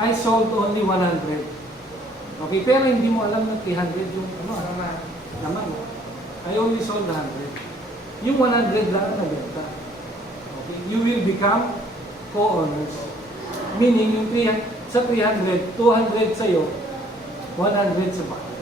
I sold only 100. Okay, pero hindi mo alam na 300 yung laman mo. I only sold 100. Yung 100 lang ang nabenta. Okay, you will become co-owners. Meaning, yung 300, sa 300, 200 sa'yo, 100 sa bahay.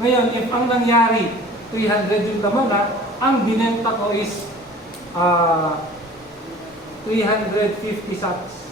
Ngayon, if ang nangyari, 300 yung laman na, ang binenta ko is 350 sacks.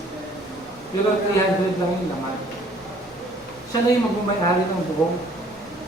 Pero 300 lang yung laman. Siya na yung magmamay-ari ng buong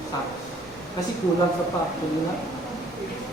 sacks. Kasi kulang sa factory na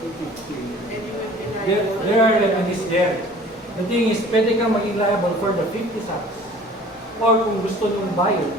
250. And you will be liable. There are remedies there. The thing is, pwede kang maging liable for the 50 sacks. Or kung gusto nung buyer,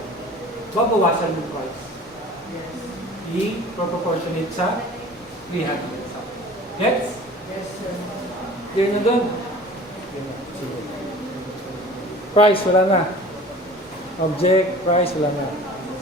babawasan yung price. Yes. I-proportionate sa 300 sacks. Gets? Yes, sir. Clear nyo doon? Price, wala na. Object, price, wala na.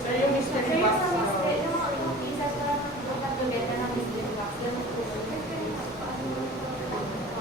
Sir, yung mystery Sir, yung box, sa mystery, yung pieces na pagkatuleta ng mystery box, yung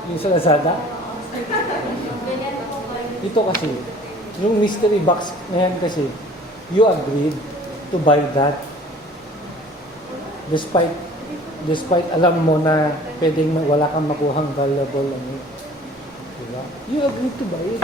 Yung sa Lazada, ganyan po ba yun? ito kasi, yung mystery box na yan kasi, you agreed to buy that. Despite alam mo na pwedeng wala kang makuhang valuable ano. Diba? You agreed to buy it.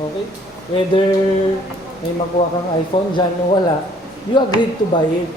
Okay? Whether may makuha kang iPhone dyan o wala, you agreed to buy it.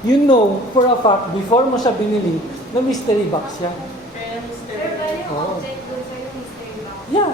You know for a fact, before mo siya binili, na mystery box yan. kaya Sir, mystery pwede yung Oo. object dun sa yung mystery box. Yeah,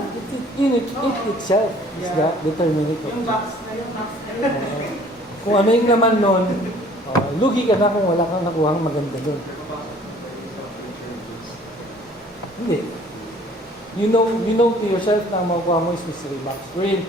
it itself is Yeah. the determinative. yung box na yung box na yun. Kung ano yung laman nun, lugi ka na kung wala kang nakuhang maganda dun. Hindi. You know to yourself na ang makukuha mo is mystery box. Wherein,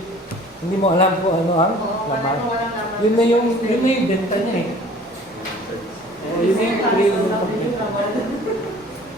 hindi mo alam kung ano ang Oo, laman. walang laman. Yun na yung benta niya eh. Yun na yung real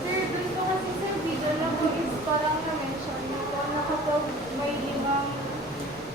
Sir, dun ko kasi sa video na po is parang na-mention na po na kapag may limang,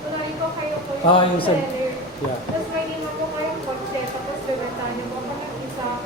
kunwari ko kayo po yung Yung sa... seller. Yeah. Tapos may lima po kayong kotse, tapos bibenta niyo po kung yung isa,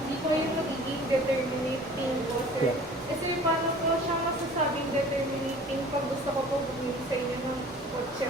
hindi po yung magiging determinating po, sir. Yeah. Kasi paano po siya masasabing determinating pag gusto ko po bumili sa inyo ng kotse?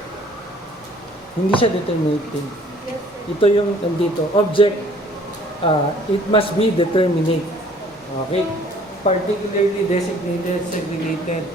Hindi siya determinating. Yes, sir. Ito yung nandito. Object, it must be determinate. Okay? Particularly designated, segregated,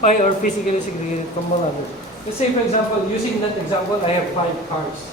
or physically segregated from all others. Let's say, for example, using that example, I have 5 cars.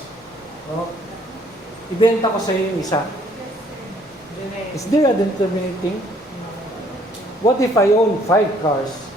No? Ibenta ko sa iyo yung isa. Is there a determinating? What if I own 5 cars?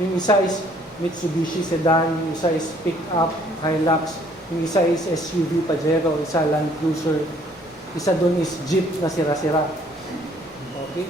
Yung isa is Mitsubishi sedan, yung isa is pickup, Hilux, yung isa is SUV Pajero, isa Land Cruiser, isa doon is Jeep na sira-sira. Okay?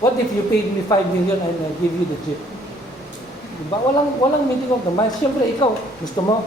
What if you paid me 5 million and I give you the Jeep? Diba? Walang meaning of the minds. Siyempre, ikaw, gusto mo?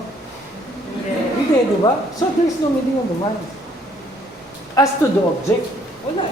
Hindi, di ba? So, there is no meaning of the minds. As to the object, wala.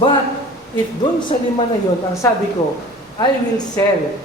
But, if doon sa lima na yun, ang sabi ko, I will sell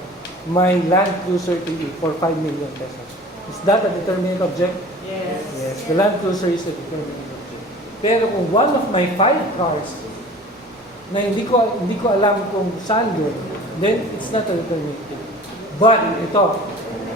my Land Cruiser to you for 5 million pesos. Is that a determinate object? Yes. Yes, the Land Cruiser is a determinate object. Pero kung one of my 5 cars na hindi ko alam kung saan yun, then it's not a determinate. But ito,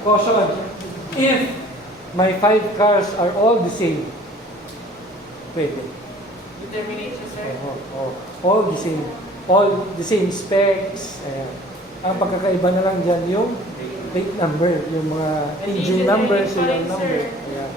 caution, if my 5 cars are all the same, pwede. Determination, sir. All the same. All the same specs. Ang pagkakaiba na lang dyan yung plate number, yung mga engine number, serial number. Yeah.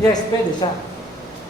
Yes, pwede siya.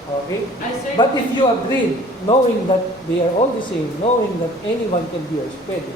Okay? Ay, sir, But if you agree, knowing that they are all the same, knowing that anyone can be yours, pwede.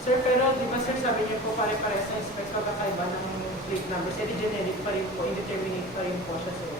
sir, pero di ba sir, sabi niyo po pare-pares na specs magkakaiba ng plate number. Sir, generic pa rin po, indeterminate pa rin po siya, sir.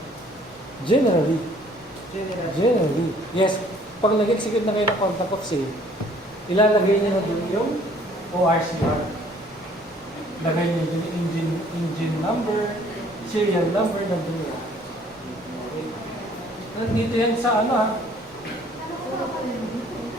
Generally, General. yes. Pag nag-execute na kayo ng contract of sale, ilalagay niyo na doon yung ORCR. Lagay niyo doon yung engine number, serial number na doon yan. Okay. Nandito yan sa ano ha?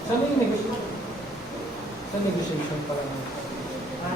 Sa negotiation. Sa negotiation para naman.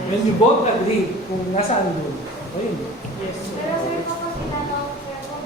When you both agree kung nasaan doon. Ayun. Yes, sir. Pero sir, kapag tinanong sir, kung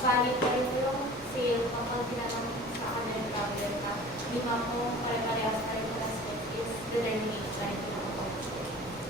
valid pa rin yung sale, kapag tinanong sa kanila ng buyer ka, di ba po pare-parehas pa rin yung aspect is determinate pa rin yung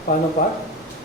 Paano pa?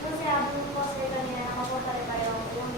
Kasi sabi mo po sir kanina, kapag pare-pareho yung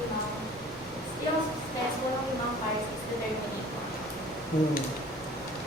yung specs po ng limang parts is determinate.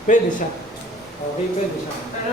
Pwede siya. Okay, pwede siya. Pero,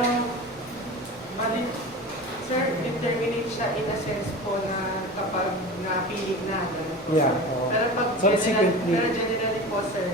sir, determinate siya in a sense po na kapag napili na. Ganun po, Yeah, sir. oo. Pero pag Subsequently. pero generally po, sir,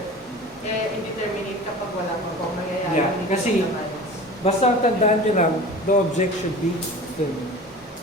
indeterminate kapag wala pa po mangyayari. Yeah, kasi- Basta ang tandaan nyo lang, the object should be determined.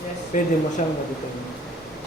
Yes. Pwede mo siyang ma-determine.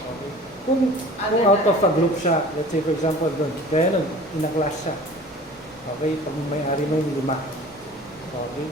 Okay. Kung out of a group siya, let's say for example doon, kaya nun, in a class siya. Okay, pag may-ari mo yung 5. Okay.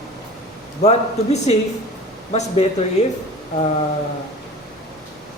But to be safe, mas better if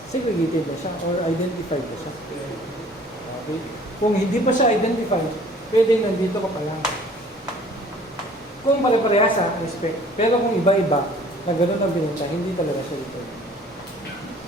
segregated na siya or identified na siya. Okay. Kung hindi pa siya identified, pwede nandito ka pa lang. Kung pare-parehas sa respect, pero kung iba-iba, na gano'n ang binenta, hindi talaga siya ito.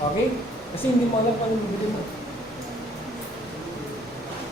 Okay? Kasi hindi mo alam kung anong bibili mo.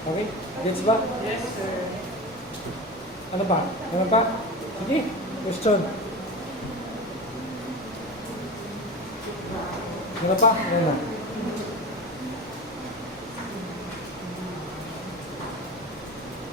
Okay? Gets ba? Yes, sir. Ano pa? Ano pa? Sige, question. Ano pa? Ano na?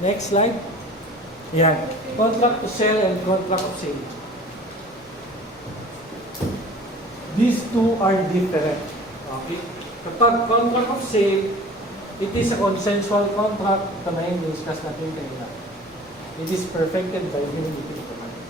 Next slide. Yan. Contract to sell and contract of sale. These two are different. Okay? Kapag contract of sale, it is a consensual contract na yung discuss natin kanina. It is perfected by human meeting of the minds.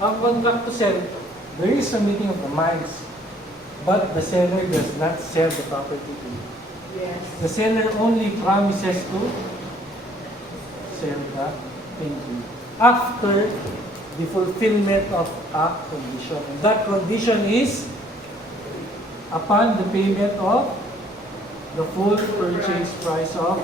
Ang contract to sell, there is a meeting of the minds, but the seller does not sell the property to you. Yes. The seller only promises to sell the thing to you after the fulfillment of a condition. And that condition is upon the payment of the full purchase price of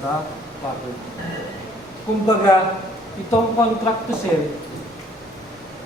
the property. Kumbaga, itong contract to sell,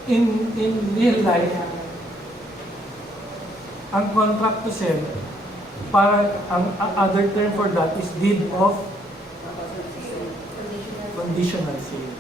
in real life, ang contract to sell, para ang other term for that is deed of conditional sale.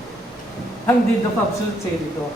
Ang deed of absolute sale ito.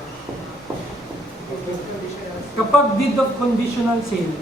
Kapag deed of conditional sale,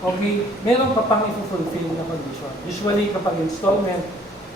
okay, meron pa pang i-fulfill na condition. Usually, kapag installment,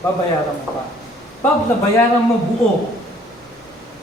babayaran mo pa. Pag nabayaran mo buo,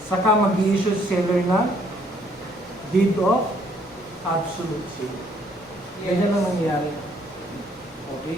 saka mag-i-issue sa seller na deed of absolute sale. Ganyan ang nangyayari. Okay?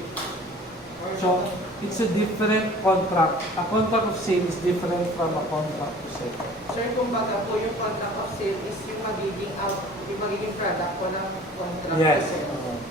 So, it's a different contract. A contract of sale is different from a contract to sell. Sir, kumbaga po yung contract of sale is yung magiging product po ng contract Yes. of sale.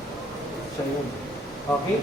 So, yun. Okay?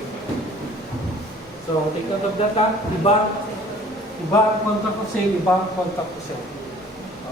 So, take note of that. Iba ang contract to sale, iba ang contract to sell.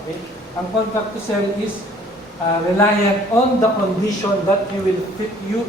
Okay? Ang contract to sell is reliant on the condition that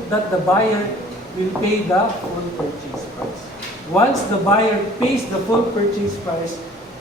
that the buyer will pay the full purchase price. Once the buyer pays the full purchase price,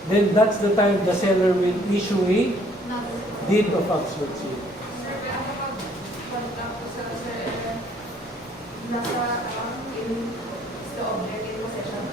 then that's the time the seller will issue a deed of absolute sale. Sir, kaya kapag contract ko sa sir, nasa in the object in possession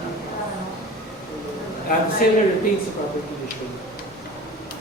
And the seller retains the property usually.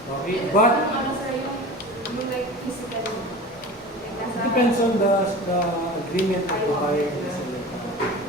Okay? But ano sir, yung like physically, like it nasa depends on the agreement of the buyer and the seller.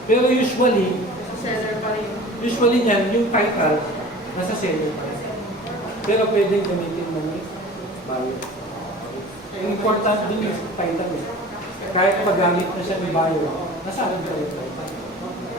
Pero usually Seller pa rin. niyan, yung title, nasa seller pa rin. Pero pwedeng gamitin mo ni buyer. Ang important din yung title eh. Kahit magamit na siya ni buyer, nasa akin pa rin title.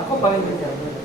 Ako pa rin yung gamit.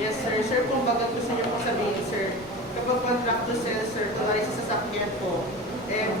Yes, sir. Sir, kung baga gusto niyo po sabihin, sir, kapag contract to sell, sir, kunwari sa sasakyan po,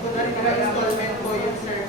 kunwari mga installment po yun, sir,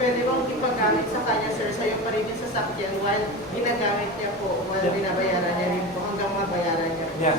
pwede bang ipagamit sa kanya, sir, sa'yo pa rin yung sasakyan while ginagamit niya po, while Yeah. binabayaran niya rin po hanggang mabayaran niya. Yeah.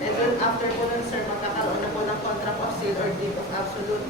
And then after po nun, sir, magkakaroon na po ng contract of sale or deed of absolute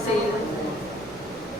sale.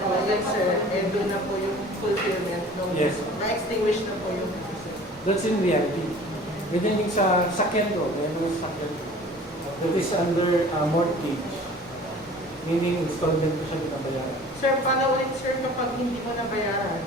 Yes, sir. And doon na po yung fulfillment. Yes. Na-extinguish na po yung That's in reality. Ganyan yung sa sakyan ko, ganyan yung sakyan ko. That is under mortgage. Meaning installment ko siya binabayaran. Sir, paano ulit, sir, kapag hindi mo nabayaran?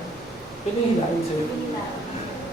Pwede hilain sa'yo. Hila.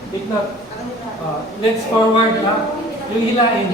Wait na. Ano Let's forward ha. Yung hilain.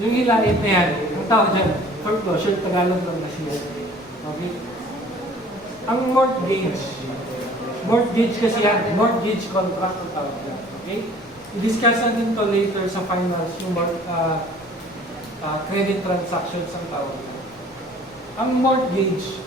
Yung hilain na yan, ang tawag dyan, foreclosure, Tagalog lang na siya. Okay? Ang mortgage kasi yan, mortgage contract ang tawag dyan. Okay? I-discuss natin to later sa finals, yung credit transactions ang tawag dyan. Ang mortgage,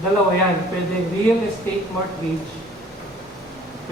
dalawa yan. Pwede real estate mortgage,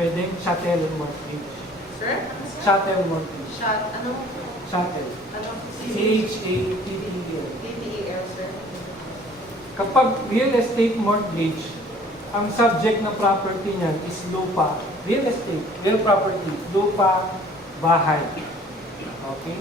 pwede chattel mortgage. Sir? Chattel mortgage. Shot, ano? Chattel. Ano? C-H-A-T-T-E-L. DTEL, sir. Kapag real estate mortgage, ang subject na property niyan is lupa. Real estate, real property, lupa, bahay. Okay?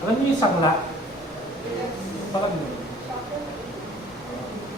Alam niyo yung sangla? Parang yun.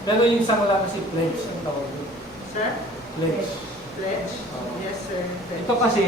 Pero yung sangla kasi pledge ang tawag yun. Sir? Pledge. Pledge? Yes, sir. Pledge. Ito kasi,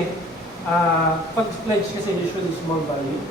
pag pledge kasi usually small value.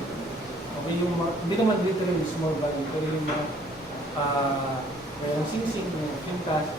Okay, yung hindi naman literally small value, pero yung mayroong singsing, mayroong pintas.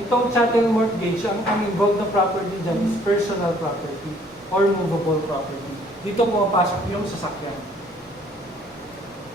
Itong chattel mortgage, ang involved na property dyan is personal property or movable property. Dito pumapasok yung sasakyan.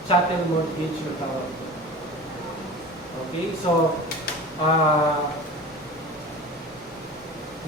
Chattel mortgage yung tawag. Okay, so,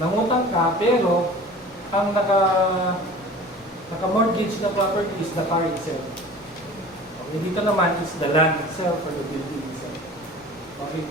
nangutang ka, pero ang naka-mortgage na property is the car itself. Okay, dito naman is the land itself or the building itself. Okay,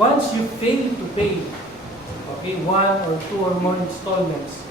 once you fail to pay, okay, 1 or 2 or more installments,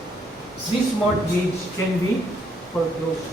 this mortgage can be foreclosed.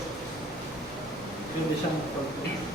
Pwede siyang foreclosed.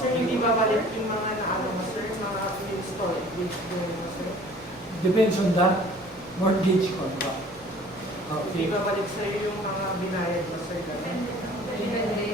Sir, hindi ba balik yung mga naano mo, sir? Mga install, sir? Depends on the mortgage contract. Hindi Okay. ba balik sa'yo yung mga binayad mo, sir?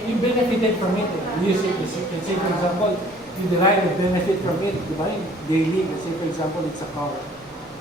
You benefited from it. You say, let's say for example, you derive a benefit from it, di ba? Daily. Let's say for example, it's a car.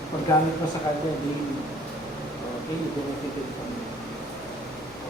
Paggamit mo sa kanya daily. Okay, you benefited from it.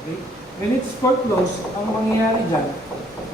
Okay? When it's foreclosed, ang mangyayari dyan,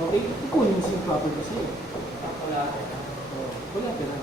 okay, ikunin yung property sa'yo. Wala ka na.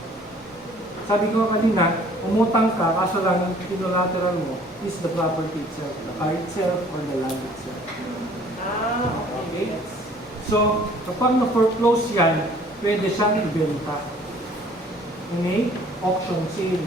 Sabi ko kanina, umutang ka, kaso lang ang pinolateral mo is the property itself, the car itself or the land itself. Okay? So, kapag na-foreclose yan, pwede siyang ibenta. In a auction sale.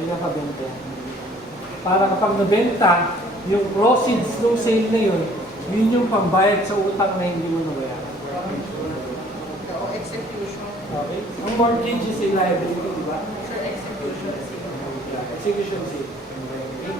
Pinakabenta. Para kapag nabenta, yung proceeds ng sale na yun, yun yung pambayad sa utang na hindi mo nabayaran. O execution. Okay? Ang mortgage is a liability, di ba? Sir, execution. Execution sale. Okay?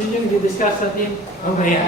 Yun yung di-discuss natin mamaya.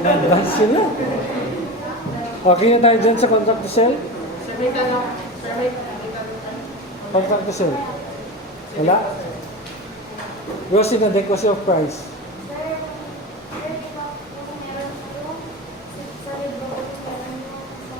Advance yun lang. Okay na tayo dyan sa contract to sell? Sir, may tanong. Sir, may tanong. Contract to sell. Wala? Gross inadequacy of price. Sir, di ba kung meron kayo, sa libro ko meron yung sa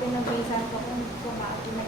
pinag-iisan ko kung kumain na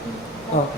Oh.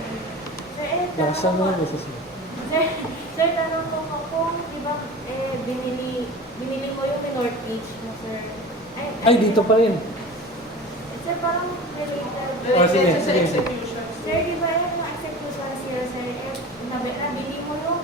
Sir, Nakasan mo tanong na ko, sa sale. sir, tanong ko kung, di ba, binili ko yung mortgage mo, sir. Ay, dito pa rin. Sir, parang related. Oh, sige, Sa sige. execution. Sir, di ba yung execution sila, sir, nabili mo yung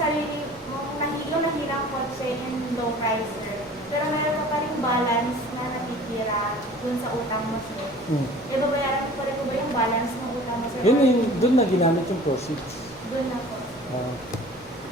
sarili mo, yung nahilang kotse in low price, sir. Pero meron ka pa rin balance na natitira dun sa utang mo, sir. E babayaran mo pa rin ba yung balance ng utang mo, sir? Yun yung, doon na ginamit yung proceeds. Dun na po.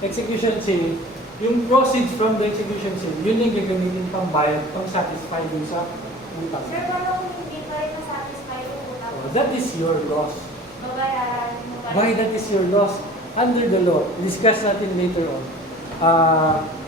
Execution sale, yung proceeds from the execution sale, yun yung gagamitin pang bayad, pang satisfy dun sa utang. Sir, paano kung hindi pa rin na-satisfy yung utang mo? That is your loss. Babayaran mo pa rin. Why that is your loss? under the law, discuss natin later on,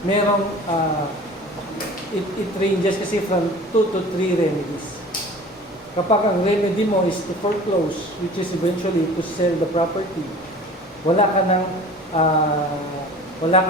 merong, it ranges kasi from 2 to 3 remedies. Kapag ang remedy mo is to foreclose, which is eventually to sell the property, wala ka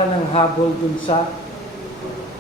ng habol dun sa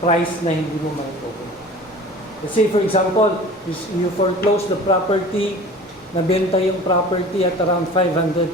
price na hindi mo ma-recover. Let's say for example, you foreclose the property, nabenta yung property at around 500,000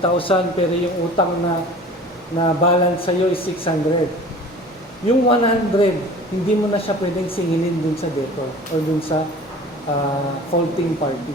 pero yung utang na balance sa'yo is 600. Yung 100, hindi mo na siya pwedeng singilin dun sa debtor or dun sa faulting party.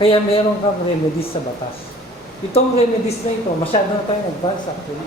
Kaya meron kang remedies sa batas. Itong remedies na ito, masyado na tayong advance actually.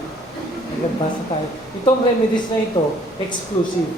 Nag-advance na tayo. Itong remedies na ito, exclusive.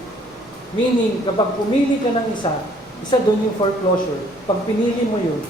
Meaning, kapag pumili ka ng isa doon yung foreclosure. Pag pinili mo yun,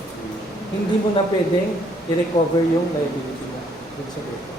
hindi mo na pwedeng i-recover yung liability na dun sa debtor.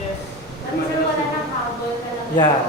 Yes. Pero sir, wala nang habol ka lang. Yeah.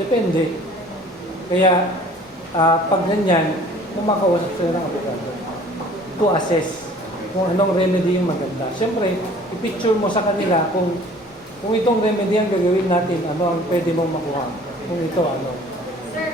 Depende. Kaya, pag ganyan, kumakausap sila ng abogado to assess kung anong remedy yung maganda. Siyempre, i-picture mo sa kanila kung itong remedy ang gagawin natin, ano ang pwede mong makuha. Kung ito, ano. Sir,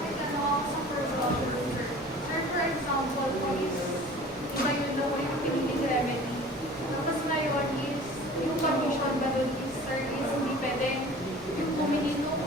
may tanong ako sa first option, sir. Sir, for example, kung iba yun daw yung piniling remedy, tapos ngayon is, yung condition ba dun is, sir, is hindi pwede yung bumili nung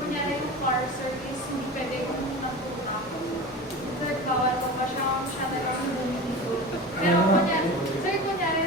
kunyari yung car, sir, is hindi pwede yung nagpunta. Sir, bawal ko pa siya na lang yung bumili doon. Pero kunyari,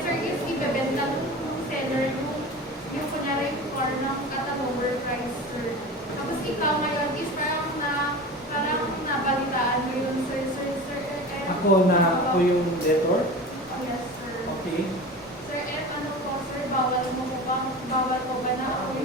sir, is ibebenta ng seller yung kunyari yung car ng at a lower price, sir. Tapos ikaw ngayon is parang nabalitaan mo yun, sir. Ako yung debtor? Yes, sir. Okay. Sir, ano po, sir, bawal ko ba na ako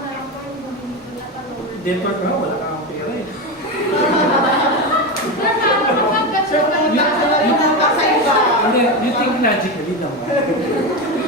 na lang po yung bumili doon at a lower price? Debtor ka, wala kang pera eh. Sir, kapag Sir, pumunta sa iba. Hindi, you think logically naman.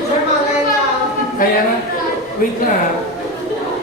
Sir, malay na. Kaya na, wait na.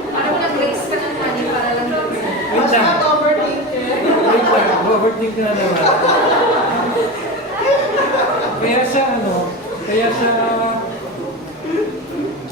parang nag-raise ka ng money para lang doon. Wait lang. Not overthinking. Wait lang, overthink na naman.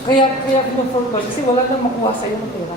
Kaya kino-foreclose kasi wala nang makuha sa'yo ng pera.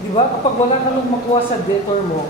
Di ba? Kapag wala ka nang makuha sa debtor mo,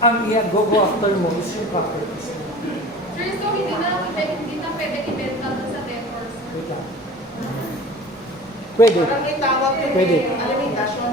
ang go after mo is yung properties. Sir, so hindi na pwede ibenta doon sa debtors. Wait lang. Pwede. Parang itawag yun Pwede. alam mo yung dasyon.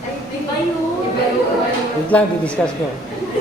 Ay, Iba yun. Wait lang, di-discuss ko.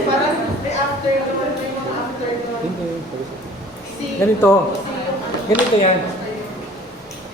Parang the after doon, may mga after doon. Hindi. Si- Ganito. si yung- Ganito yan.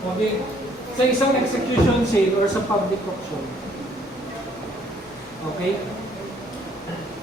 Okay. Sa isang execution sale or sa public auction. Okay?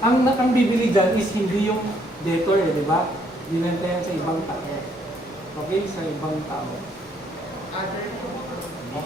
Ang bibili dyan is hindi yung debtor, di ba? Binenta yan sa ibang tao. Okay? Sa ibang tao.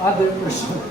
Other person.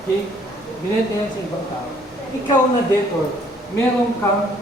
Okay? Binenta yan sa ibang tao. Ikaw na debtor, meron kang,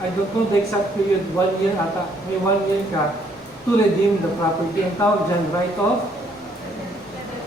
I don't know the exact period, 1 year ata, may 1 year ka to redeem the property. Ang tawag dyan, right of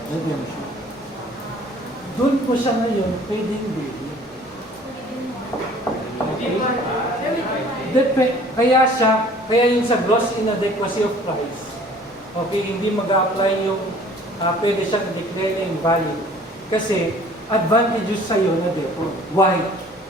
redemption. Doon po siya ngayon pwedeng bilhin. Okay? Kaya yung sa gross inadequacy of price, okay, hindi mag-a-apply yung pwede siyang declare invalid. Kasi advantages sa'yo na debtor. Why?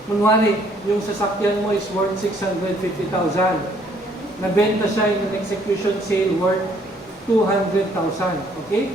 Kunwari, yung sasakyan mo is worth 650,000. Nabenta siya in an execution sale worth 200,000. Okay?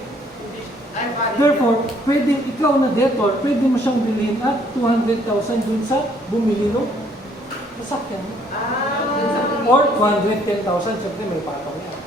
Ay, valid. Therefore, pwedeng ikaw na debtor, pwede mo siyang bilhin at 200,000 dun sa bumili no sasakyan. Or 210,000, syempre may patong yan.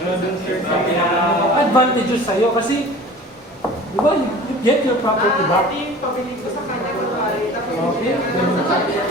Ano dun sir sa pinaka... Advantages sa'yo kasi, di ba, you get your property back. Ito yung pabili ko sa kanya kunwari. Tapos Okay. binigyan ko sa kanya.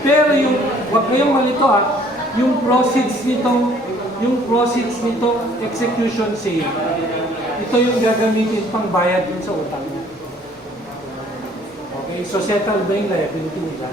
Pero wag kayong malito yung proceeds nitong execution sale, ito yung gagamitin pang bayad dun sa utang niya. Okay, so settle ba yung liability nila?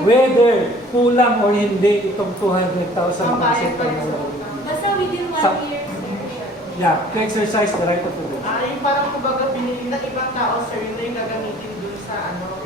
Whether kulang or hindi itong 200,000 Pambayad pa concept rin sa ng utang. Basta within 1 Sa- year, sir. yeah, to exercise the right of redemption. Yung parang kumbaga binili ng ibang tao, sir, yun na yung gagamitin dun sa ano,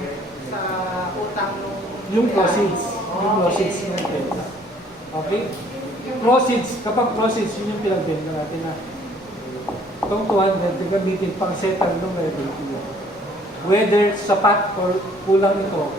sa utang nung... Yung proceeds. Yung proceeds ng benta. Okay? Proceeds, kapag proceeds, yun yung pinagbenta natin na itong 200, gagamitin pang settle ng liability. Whether sapat or kulang ito,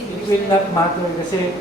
it will not matter kasi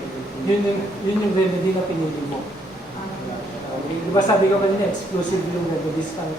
yun yung remedy na pinili mo. Okay? Di ba sabi ko kanina, exclusive yung remedies na.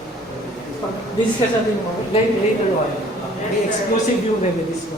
Discuss natin mo later on. Okay? Exclusive yung remedies mo.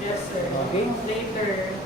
Yes, sir. Okay? Later.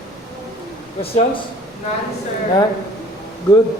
Questions? None, sir. None? Good.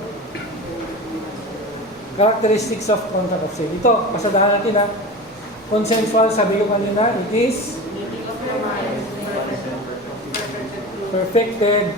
Characteristics of contract of sale. Ito, pasadahan natin ha. Consensual, sabi ko kanina, it is Meeting of the minds. perfected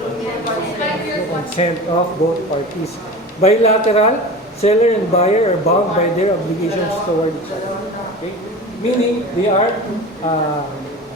the consent of both parties. Bilateral, seller and buyer are bound by their obligations toward each other. Okay? Meaning, they are,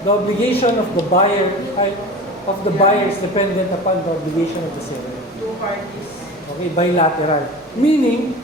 the obligation of the buyer, of the buyer is dependent upon the obligation of the seller. Two parties. Okay, bilateral. Meaning,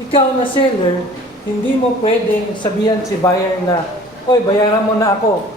ikaw na seller, hindi mo pwedeng sabihan si buyer na, oy, bayaran mo na ako.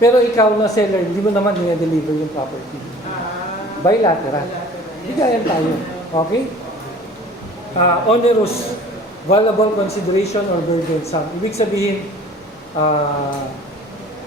Pero ikaw na seller, hindi mo naman i-deliver yung property. Bilateral. Higayan tayo. Okay? Onerous, valuable consideration or burdensome. Ibig sabihin,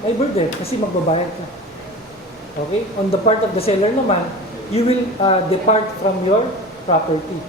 may burden kasi magbabayad ka. Okay? On the part of the seller naman, you will depart from your property.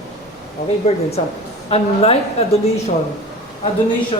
Okay? Burdensome. Unlike a donation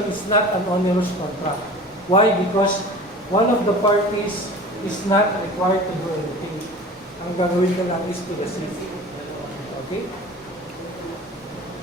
is not an onerous contract. Why? Because one of the parties is not required to do anything. Ang gagawin ka lang is to receive. Okay?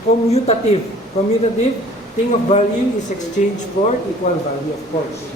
Commutative. Commutative, thing of value is exchanged for equal value, of course.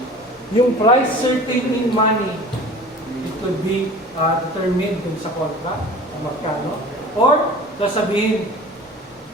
Yung price certain in money, it could be determined dun sa contract, kung magkano. Or, sasabihin,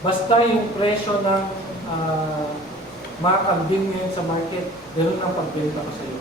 basta yung presyo ng mga kambing ngayon sa market, meron ng pagbenta ko sa iyo.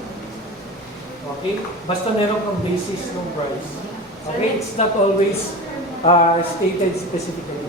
Okay? Basta meron kang basis ng price. Okay? It's not always stated specifically.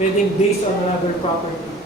Pwedeng based on another property.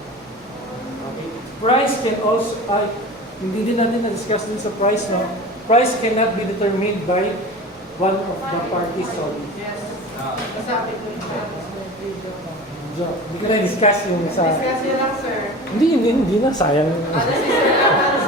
Okay? Price can also, hindi din natin na-discuss din sa price, no? Price cannot be determined by one of the parties only. Yes. Sabi ko yung Hindi ko na-discuss yung sa... Discuss yun lang, sir. Hindi na, sayang. Ano si sir?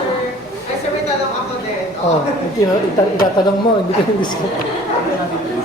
Sir? Ay, sir, may tanong ako din. Oh, itatanong mo, hindi ko na-discuss.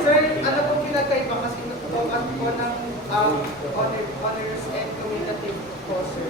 Sir, ano pong pinagkaiba kasi natutukan po ng honors and commutative po, sir?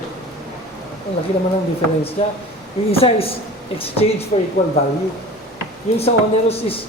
Ang laki naman ng difference niya. Yung isa is exchange for equal value. Yung sa onerous is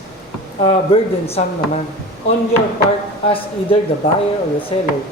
burdensome naman. On your part, as either the buyer or the seller,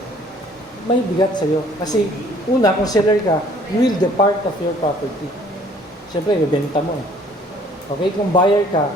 may bigat sa'yo. Kasi, una, kung seller ka, you will depart of your property. Siyempre, ibenta mo eh. Okay? Kung buyer ka,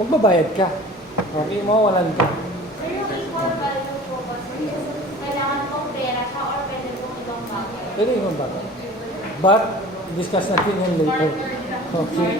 magbabayad ka. Okay? Mawawalan ka. Sir, yung equal value po ba, sir, kailangan pong pera siya or pwede pong ibang bagay? Pwede yung bagay. But, discuss natin yan later. Okay?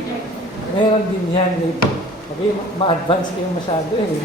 Meron din yan later. Okay? Ma-advance kayo masyado eh.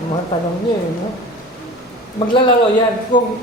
Yung mga tanong niyo eh. No? Maglalaro yan kung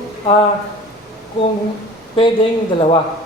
pwedeng dalawa.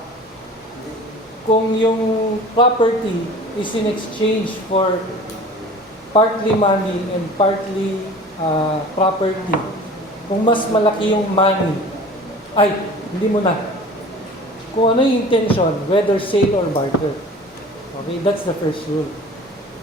Kung yung property is in exchange for partly money and partly property, kung mas malaki yung money, hindi mo na. Kung ano yung intention, whether sale or barter. Okay, that's the first rule.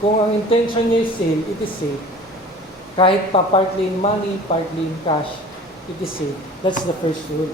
Kung ang intention niya is sale, it is sale. Kahit pa partly in money, partly in cash, it is sale. That's the first rule.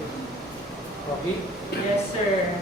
Okay? Yes, sir.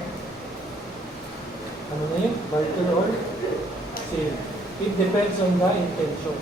Ano na yun? Barter or sale. It depends on the intention.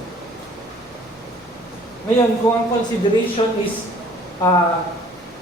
Ngayon, kung ang consideration is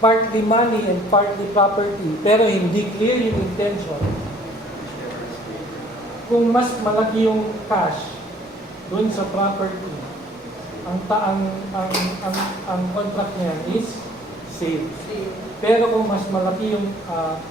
partly money and partly property, pero hindi clear yung intention, kung mas malaki yung cash dun sa property, ang contract niya is sale. Pero kung mas malaki yung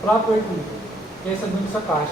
property kaysa dun sa cash,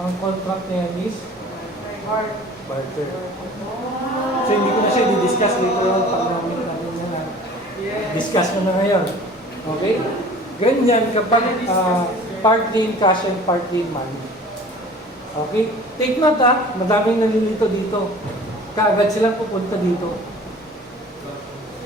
ang contract niya is barter. So hindi ko na siya di-discuss later on pag namin na discuss mo na ngayon. Okay? Ganyan kapag partly in cash and partly in money. Okay? Take note ha, madaming nalilito dito. Kaagad silang pupunta dito.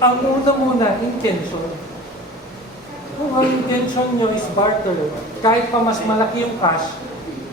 Ang una-muna, intention. Kung ang intention nyo is barter, kahit pa mas malaki yung cash,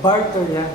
barter yan.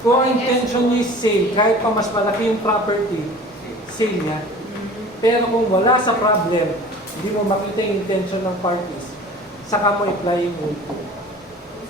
Kung ang intention nyo is sale, kahit pa mas malaki yung property, sale yan. Pero kung wala sa problem, hindi mo makita yung intention ng parties, saka mo apply yung rule.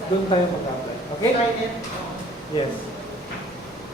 Doon tayo mag-apply. Okay? Silent. Yes.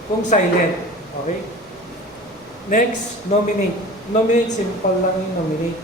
Kung silent. Okay? Next, nominate. Nominate, simple lang yung nominate.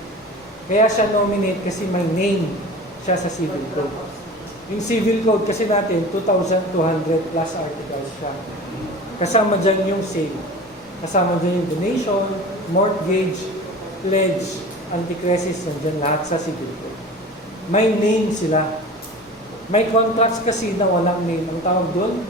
Kaya siya nominate kasi may name siya sa civil code. Yung civil code kasi natin, 2,200 plus articles siya. Kasama dyan yung sale. Kasama dyan yung donation, mortgage, pledge, anti-crisis, nandyan lahat sa civil code. May name sila. May contracts kasi na walang name. Ang tawag doon?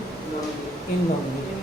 In nominate.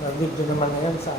Nag-video naman na yan sa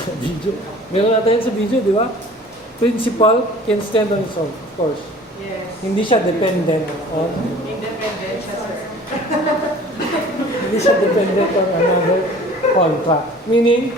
sa video. Meron natin yan sa video, di ba? Principal can stand on its own, of course. Yes. Hindi siya dependent on Independent siya, sir. hindi siya dependent on another contract. Meaning,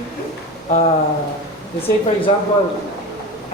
let's say for example,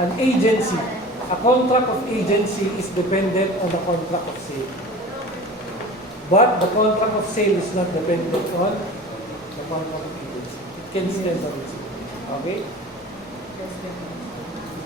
an agency, a contract of agency is dependent on the contract of sale. But the contract of sale is not dependent on the contract of agency. It can stand on its own. Okay?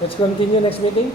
Let's continue next meeting.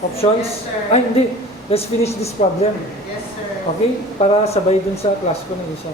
Options? Yes, sir. Ay, hindi. Let's finish this problem. Yes, sir. Okay? Para sabay dun sa class ko ng isa.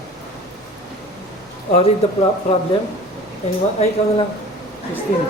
Read the problem. Anyone? Ay, ikaw na lang. Christine.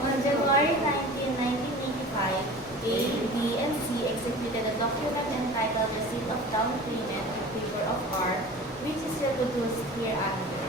On January 19, 1985, A, B, and C executed a document entitled Receipt of Down Payment in favor of R, which is reproduced hereafter.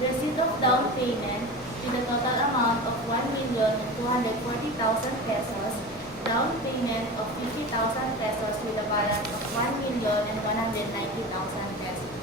The receipt of down payment with a total amount of 1,240,000 pesos, down payment of 50,000 pesos with a balance of 1,190,000 pesos.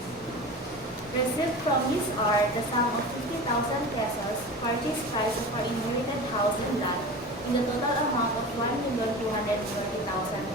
Received from Ms. R the sum of 50,000 pesos, purchase price of our inherited house and lot, in the total amount of 1,240,000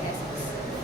pesos.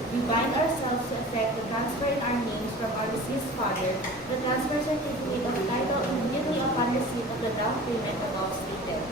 We bind ourselves to effect the transfer in our names from our deceased father, the transfer certificate of title immediately upon receipt of the down payment above stated.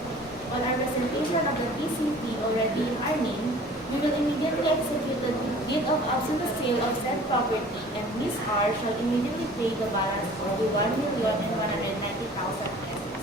On our presentation of the PCT already in our name, we will immediately execute the deed of absolute sale of said property, and Ms. R shall immediately pay the balance of 1,190,000 pesos.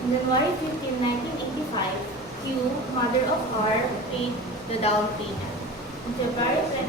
On January 15, 1985, Q, mother of R, paid the down payment. On February 6,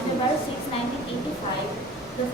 1985, the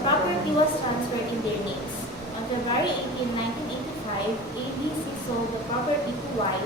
property was transferred in their names. On February 18, 1985, ABC sold the property to Y.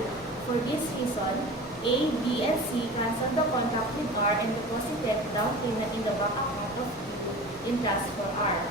For this reason, A, B, and C canceled the contract with R and deposited down payment in the bank account of Q in trust for R.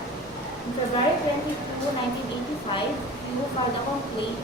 On February 22, 1985, Q filed a complaint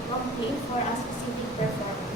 for a specific performance.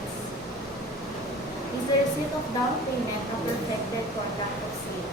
Is the receipt of down payment a perfected contract of sale?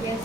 Yes.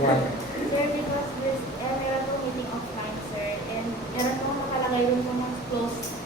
Why? Sir, because meron pong meeting of time, sir, and meron pong nakalagay rin po ng close.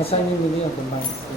Nasaan yung meaning of the minds?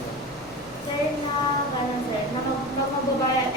Sir, na gano'n, sir, na magbabayad,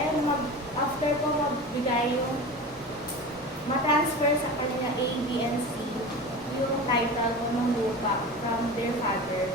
after po magbigay yung matransfer sa kanila A, B, and C, yung title po ng lupa from their father,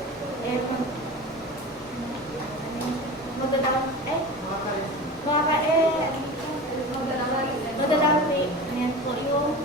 magdadang payment po yung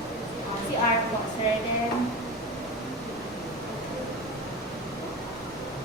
si Art po, sir. Then,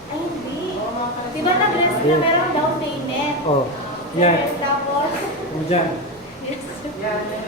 ay hindi. Diba nag-rest na meron down payment? Oh, yan. Sir, tapos, Diyan. yes.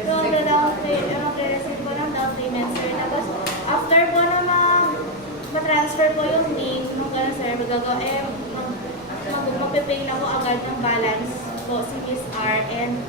Yung down payment, mag-receive po ng down payment, sir. Tapos, after po na ma-transfer po yung name, nung gano'n, sir, magpipay na po agad ng balance po si Ms. R and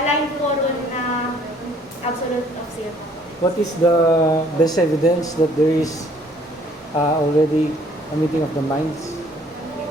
align po ron na absolute of sale. What is the best evidence that there is already a meeting of the minds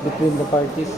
between the parties?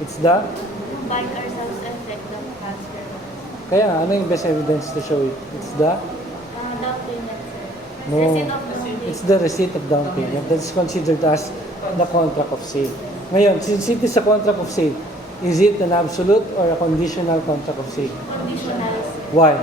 It's the? Bind ourselves and effect the transfer. Kaya ano yung best evidence to show it? It's the? Down payment, sir. No. Receipt of down payment. It's the receipt of down payment. That's considered as the contract of sale. Ngayon, since it is a contract of sale, is it an absolute or a conditional contract of sale? Conditional. Why?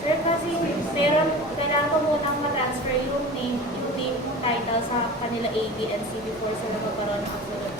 Sir, kasi kailangan ko munang ma-transfer yung name ng title sa kanila A, B, and C before sila magkaroon ng absolute.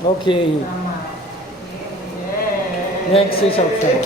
Okay. Next is option.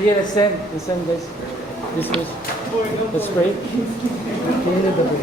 Here, let's send guys. This was. Let's pray. Clean the book.